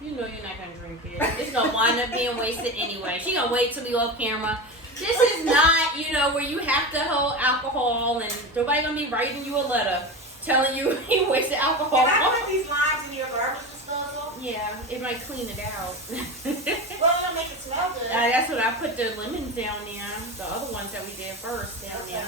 You know you're not gonna drink it. It's gonna wind up being wasted anyway. She gonna wait till we off camera. This is not, where you have to hold alcohol and nobody gonna be writing you a letter telling you you wasted alcohol. Can I put these limes in your garbage disposal? Yeah, it might clean it out. Well, it'll make it smell good. That's what I put the lemons down there. The other ones that we did first down there.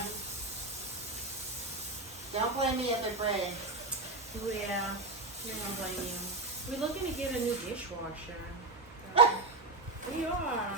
Don't blame me if they break. Yeah, you're gonna blame you. We're looking to get a new dishwasher. We are.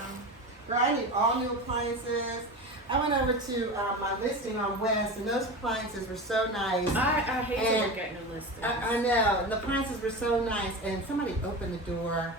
Girl, I need all new appliances. I went over to my listing on West, and those appliances were so nice. I hate to And look at the list. I know, and the appliances were so nice, and somebody opened the door,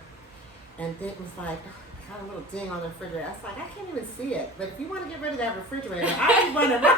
and it was like, got a little ding on the refrigerator. I was like, I can't even see it. But if you want to get rid of that refrigerator, I just want to.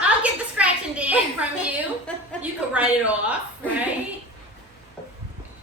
I'll get the scratch and dent from you. You could write it off, right?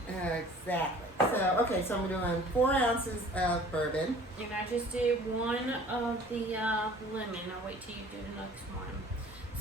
Exactly. So, okay, so I'm doing 4 ounces of bourbon. And I just did 1 of the lemon. I'll wait till you do the next one.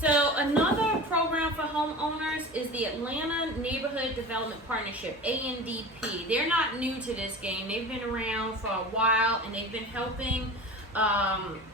So another program for homeowners is the Atlanta Neighborhood Development Partnership, ANDP. They're not new to this game. They've been around for a while, and they've been helping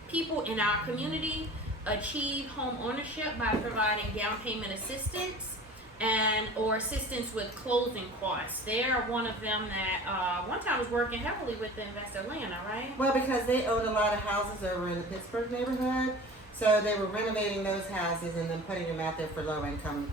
people in our community achieve home ownership by providing down payment assistance and or assistance with closing costs. They're one of them that one time was working heavily with the Invest Atlanta, right? Well, because they own a lot of houses over in the Pittsburgh neighborhood, so they were renovating those houses and then putting them out there for low-income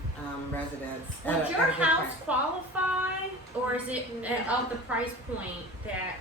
residents. Would at your a good house price. qualify, or is it of the price point that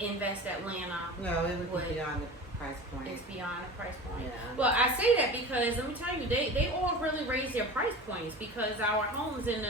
Invest Atlanta No, it would would- be beyond the price point. is beyond the price point? Yeah. Well, I say that because let me tell you, they all really raised their price points because our homes in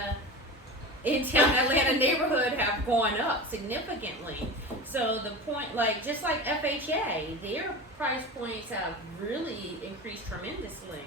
town Atlanta neighborhood have gone up significantly. So the point, like just like FHA, their price points have really increased tremendously.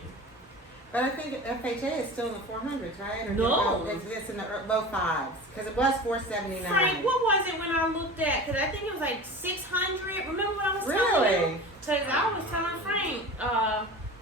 But I think FHA is still in the 400s, right? Or No. it's in the low 5s because it was 479. Frank, what was it when I looked at? Because I think it was like 600. Remember what I was telling you? Really? Because I was telling Frank,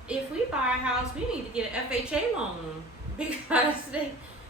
if we buy a house, we need to get an FHA loan because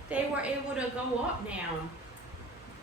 they were able to go up now.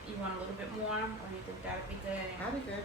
You want a little bit more, or you think that would be good? That'd be good.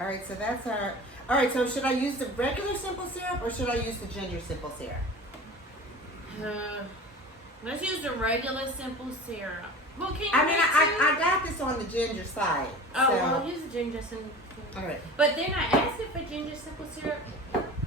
All right, so that's our. All right, so should I use the regular simple syrup or should I use the ginger simple syrup? Let's use the regular simple syrup. Well, can you I mean, mix I it? got this on the ginger side. Oh, so. well, use the ginger simple syrup. All right. But they're not asking for ginger simple syrup,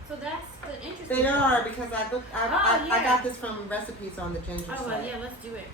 so that's the interesting They part. are because I looked. I yeah. got this from recipes on the ginger Oh, well, side. yeah, let's do it.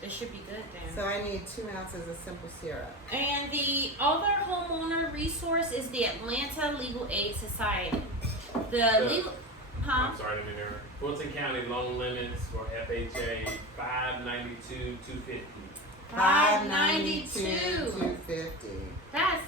It should be good then. So I need 2 ounces of simple syrup. And the other homeowner resource is the Atlanta Legal Aid Society. The legal, huh? I'm sorry to interrupt. Fulton County loan limits for FHA $592,250. $592. $250. That's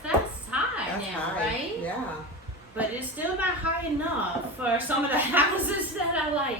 high That's now, high. right? Yeah. But it's still not high enough for some of the houses that I like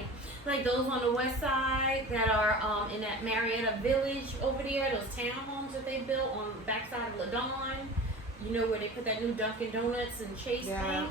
those on the west side that are in that Marietta Village over there, those townhomes that they built on the backside of Ladon. You know where they put that new Dunkin' Donuts and Chase Yeah. thing?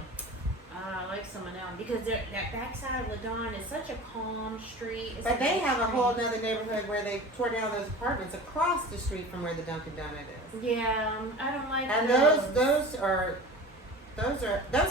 I like some of them because that backside of Ladon is such a calm street. It's But a they nice have a street. whole nother neighborhood where they tore down those apartments across the street from where the Dunkin' Donut is. Yeah, I don't like And those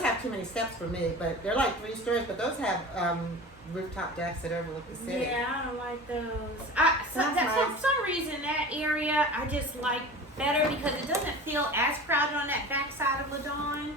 have too many steps for me, but they're like 3 stories, but those have rooftop decks that overlook the city. Yeah, I don't like those. Sounds nice. For some reason, that area I just like better because it doesn't feel as crowded on that backside of Ladon.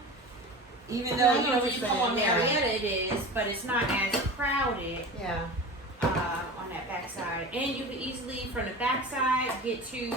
Even though, I you know know, what when you you're come on saying, yeah. Marietta it is, but it's not as crowded Yeah. on that backside. And you can easily, from the backside, get to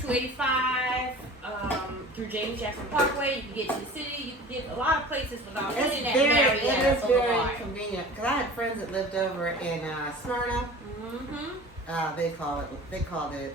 285 through James Jackson Parkway. You can get to the city. You can get a lot of places without hitting that It Marietta is very Boulevard. convenient because I had friends that lived over in Smyrna. Mm-hmm. They called it Vinings,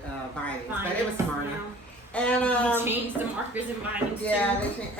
but it was Vinings, Smyrna. yeah. And They changed the markers and Vinings yeah, too. they changed,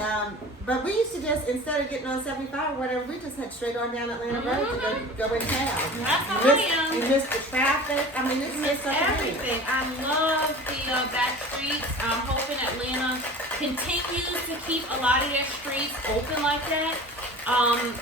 but we used to just instead of getting on 75 or whatever, we just head straight on down Atlanta Road to go in town. That's how You I miss- am. You miss the traffic. I mean, it's It's just everything. I love the back streets. I'm hoping Atlanta continues to keep a lot of their streets open like that.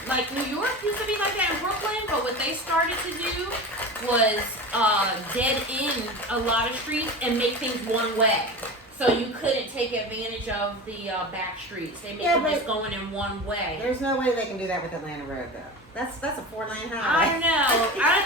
Like New York used to be like that in Brooklyn, but what they started to do was dead end a lot of streets and make things one way. So you couldn't take advantage of the back streets. They make Yeah, it just but- going in one way. There's no way they can do that with Atlanta Road though. That's a 4-lane I highway. know. I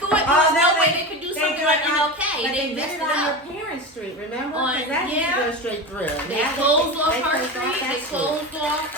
thought there was no way they could do something like MLK. But they did mixed it it on up. your parents' street, remember? On- 'Cause that yeah. didn't go straight through. They Now closed off they her closed street. that They closed off,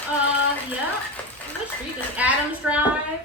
yeah. What street is Adams Drive?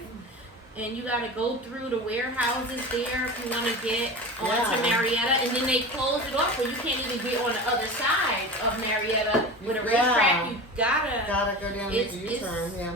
and you gotta go through the warehouses there if you wanna get onto Yeah. Marietta, and then they close it off, so you can't even get on the other side of Marietta with a Yeah. racetrack. You gotta, Gotta go down and make a It's- U-turn, yeah.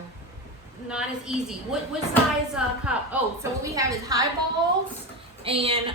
not as easy. What size cup? Oh, so what we have is highballs and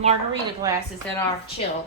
margarita glasses that are chilled.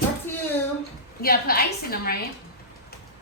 What's you? You gotta put ice in them, right?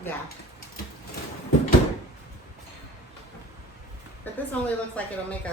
Yeah. But this only looks like it'll make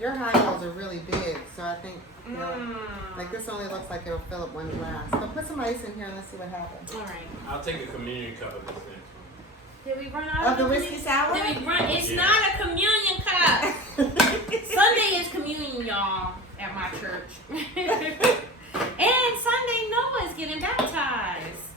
your highballs are really big, so I think, you know, like this only looks like it'll fill up one glass. But put some ice in here and let's see what happens. All right. I'll take a communion cup of this next one. Did we run out Of the communion? whiskey sour? Did we run? It's Yeah. not a communion cup. Sunday is communion, y'all, at my church. And Sunday, Noah's getting baptized.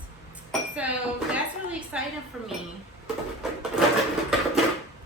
So that's really exciting for me.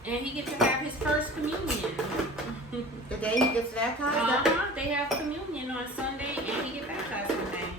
And he gets to have his first communion. The day he gets baptized? They have communion on Sunday, and he gets baptized Sunday.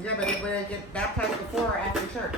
Yeah, but would they get baptized before or after church?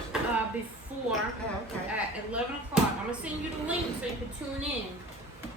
Before Oh, okay. at 11 o'clock. I'm gonna send you the link so you can tune in.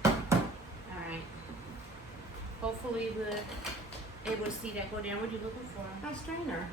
All right. Hopefully we're able to see that go down. What are you looking for? My strainer.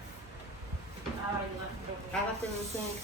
Oh, you left it over I left it in the sink.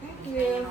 Thank there. you.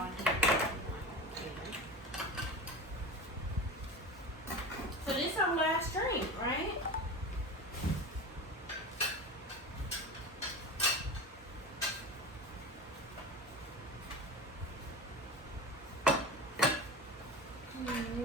So this is our last drink, right?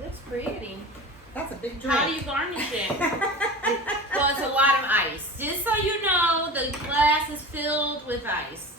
That's pretty. That's a big drink. How do you garnish it? Well, it's a lot of ice. Just so you know, the glass is filled with ice.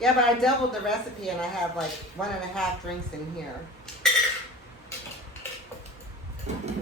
Yeah, but I doubled the recipe and I have like 1.5 drinks in here.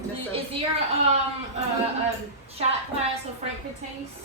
Just so- Is there a shot glass so Frank could taste?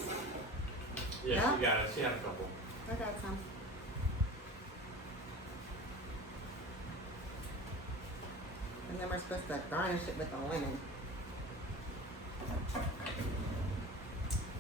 Yeah, Yeah? she got it. She had a couple. I got some. And then we're supposed to garnish it with the lemon.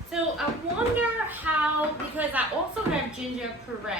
So I wonder how, because I also have ginger puree.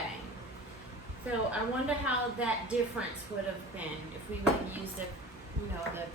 So I wonder how that difference would have been if we would have used the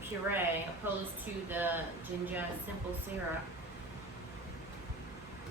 puree opposed to the ginger simple syrup.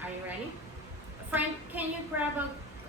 Are you ready? Frank, can you grab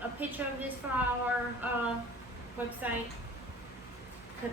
a picture of this for our website?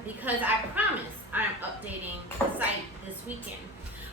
Because I promise I'm updating the site this weekend.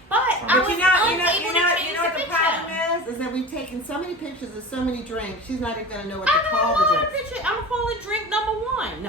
But I was unable to change what the the picture. problem is that we've taken so many pictures of so many drinks. She's not even gonna know what to I call got a the lot of drinks. pictures. I'm calling drink number 1.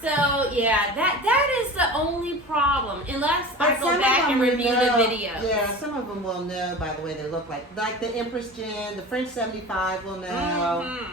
So yeah, that is the only problem. Unless I But go some back of and them review will the know- videos. Yeah, some of them will know by the way they look like. Like the Empress Gin, the French 75 will know.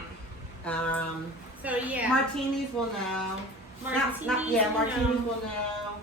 Mhm. So yeah, Martinis will know. martinis. Martinis will know.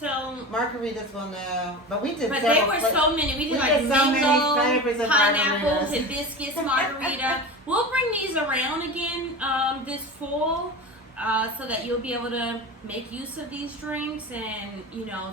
So, Margaritas will know. But we did but there several were fla- so many. We did we like did so many mango, flavors of pineapple, margaritas. hibiscus margarita. We'll bring these around again this fall. So that you'll be able to make use of these drinks, and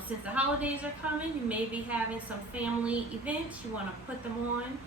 since the holidays are coming, you may be having some family events, you want to put them on.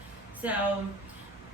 So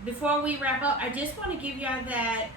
before we wrap up, I just want to give y'all that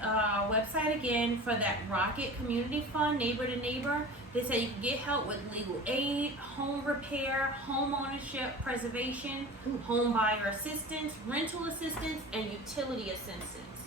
website again for that Rocket Community Fund, Neighbor to Neighbor. They say you can get help with legal aid, home repair, home ownership preservation, home buyer assistance, rental assistance, and utility assistance.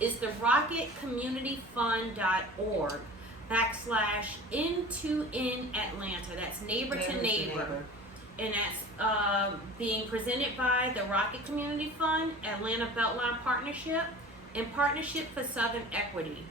It's the rocketcommunityfund.org/N2N Atlanta. That's neighbor to neighbor. And that's being presented by the Rocket Community Fund, Atlanta Beltline Partnership, and Partnership for Southern Equity.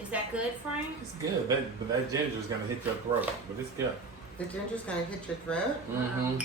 Is that good, Frank? It's good. That ginger's gonna hit your throat, but it's good. The ginger's gonna hit your throat. Mm-hmm.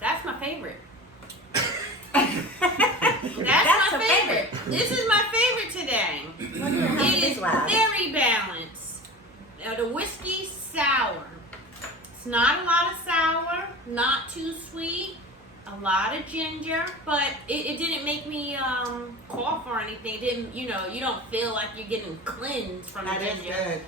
That's my favorite. That's my favorite. This is my favorite today. It is very balanced. Now, the whiskey sour. It's not a lot of sour, not too sweet. a lot of ginger, but it didn't make me cough or anything. It didn't, you know, you don't feel like you're getting cleansed from the That is ginger. good.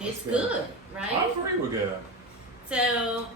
It's That's good. good, I right? agree with that. So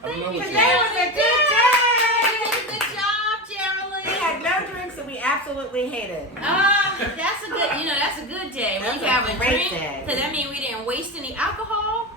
I thank know you. what Today you was a good day. You did a good job, Geraldine. We had no drinks and we absolutely hated. That's a good, you know, that's a good day. When That's you a have a great drink, day. because that means we didn't waste any alcohol.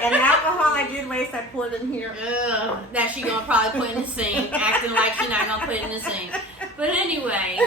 And the alcohol I did waste, I poured in here. Ugh, that she gonna probably put in the sink, acting like she not gonna put it in the sink. But anyway,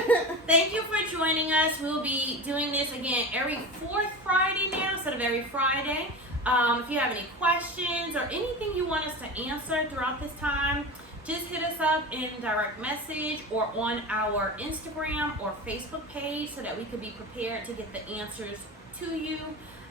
thank you for joining us. We'll be doing this again every fourth Friday now instead of every Friday. If you have any questions or anything you want us to answer throughout this time, just hit us up in direct message or on our Instagram or Facebook page so that we could be prepared to get the answers to you.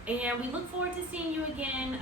And we look forward to seeing you again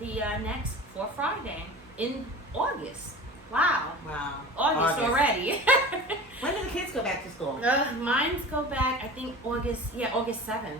the next fourth Friday in August. Wow. Wow. August already. When do the kids go back to school? Mine's go back, I think August 7th.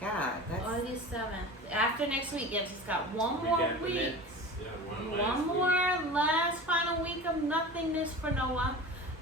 God, that's August 7th. After next week, yeah, just got one more Week after week. next. Yeah, one One last week. more last final week of nothingness for Noah.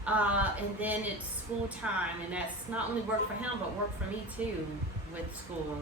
And then it's school time. And that's not only work for him, but work for me too with school.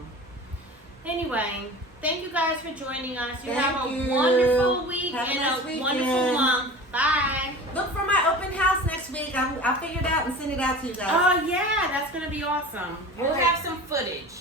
Anyway, thank you guys for joining us. You have Thank a you. wonderful week Have a and nice a weekend. wonderful month. Bye. look for my open house next week. I'll figure it out and send it out to you guys. Oh yeah, that's gonna be awesome. We'll All right. have some footage.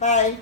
Bye.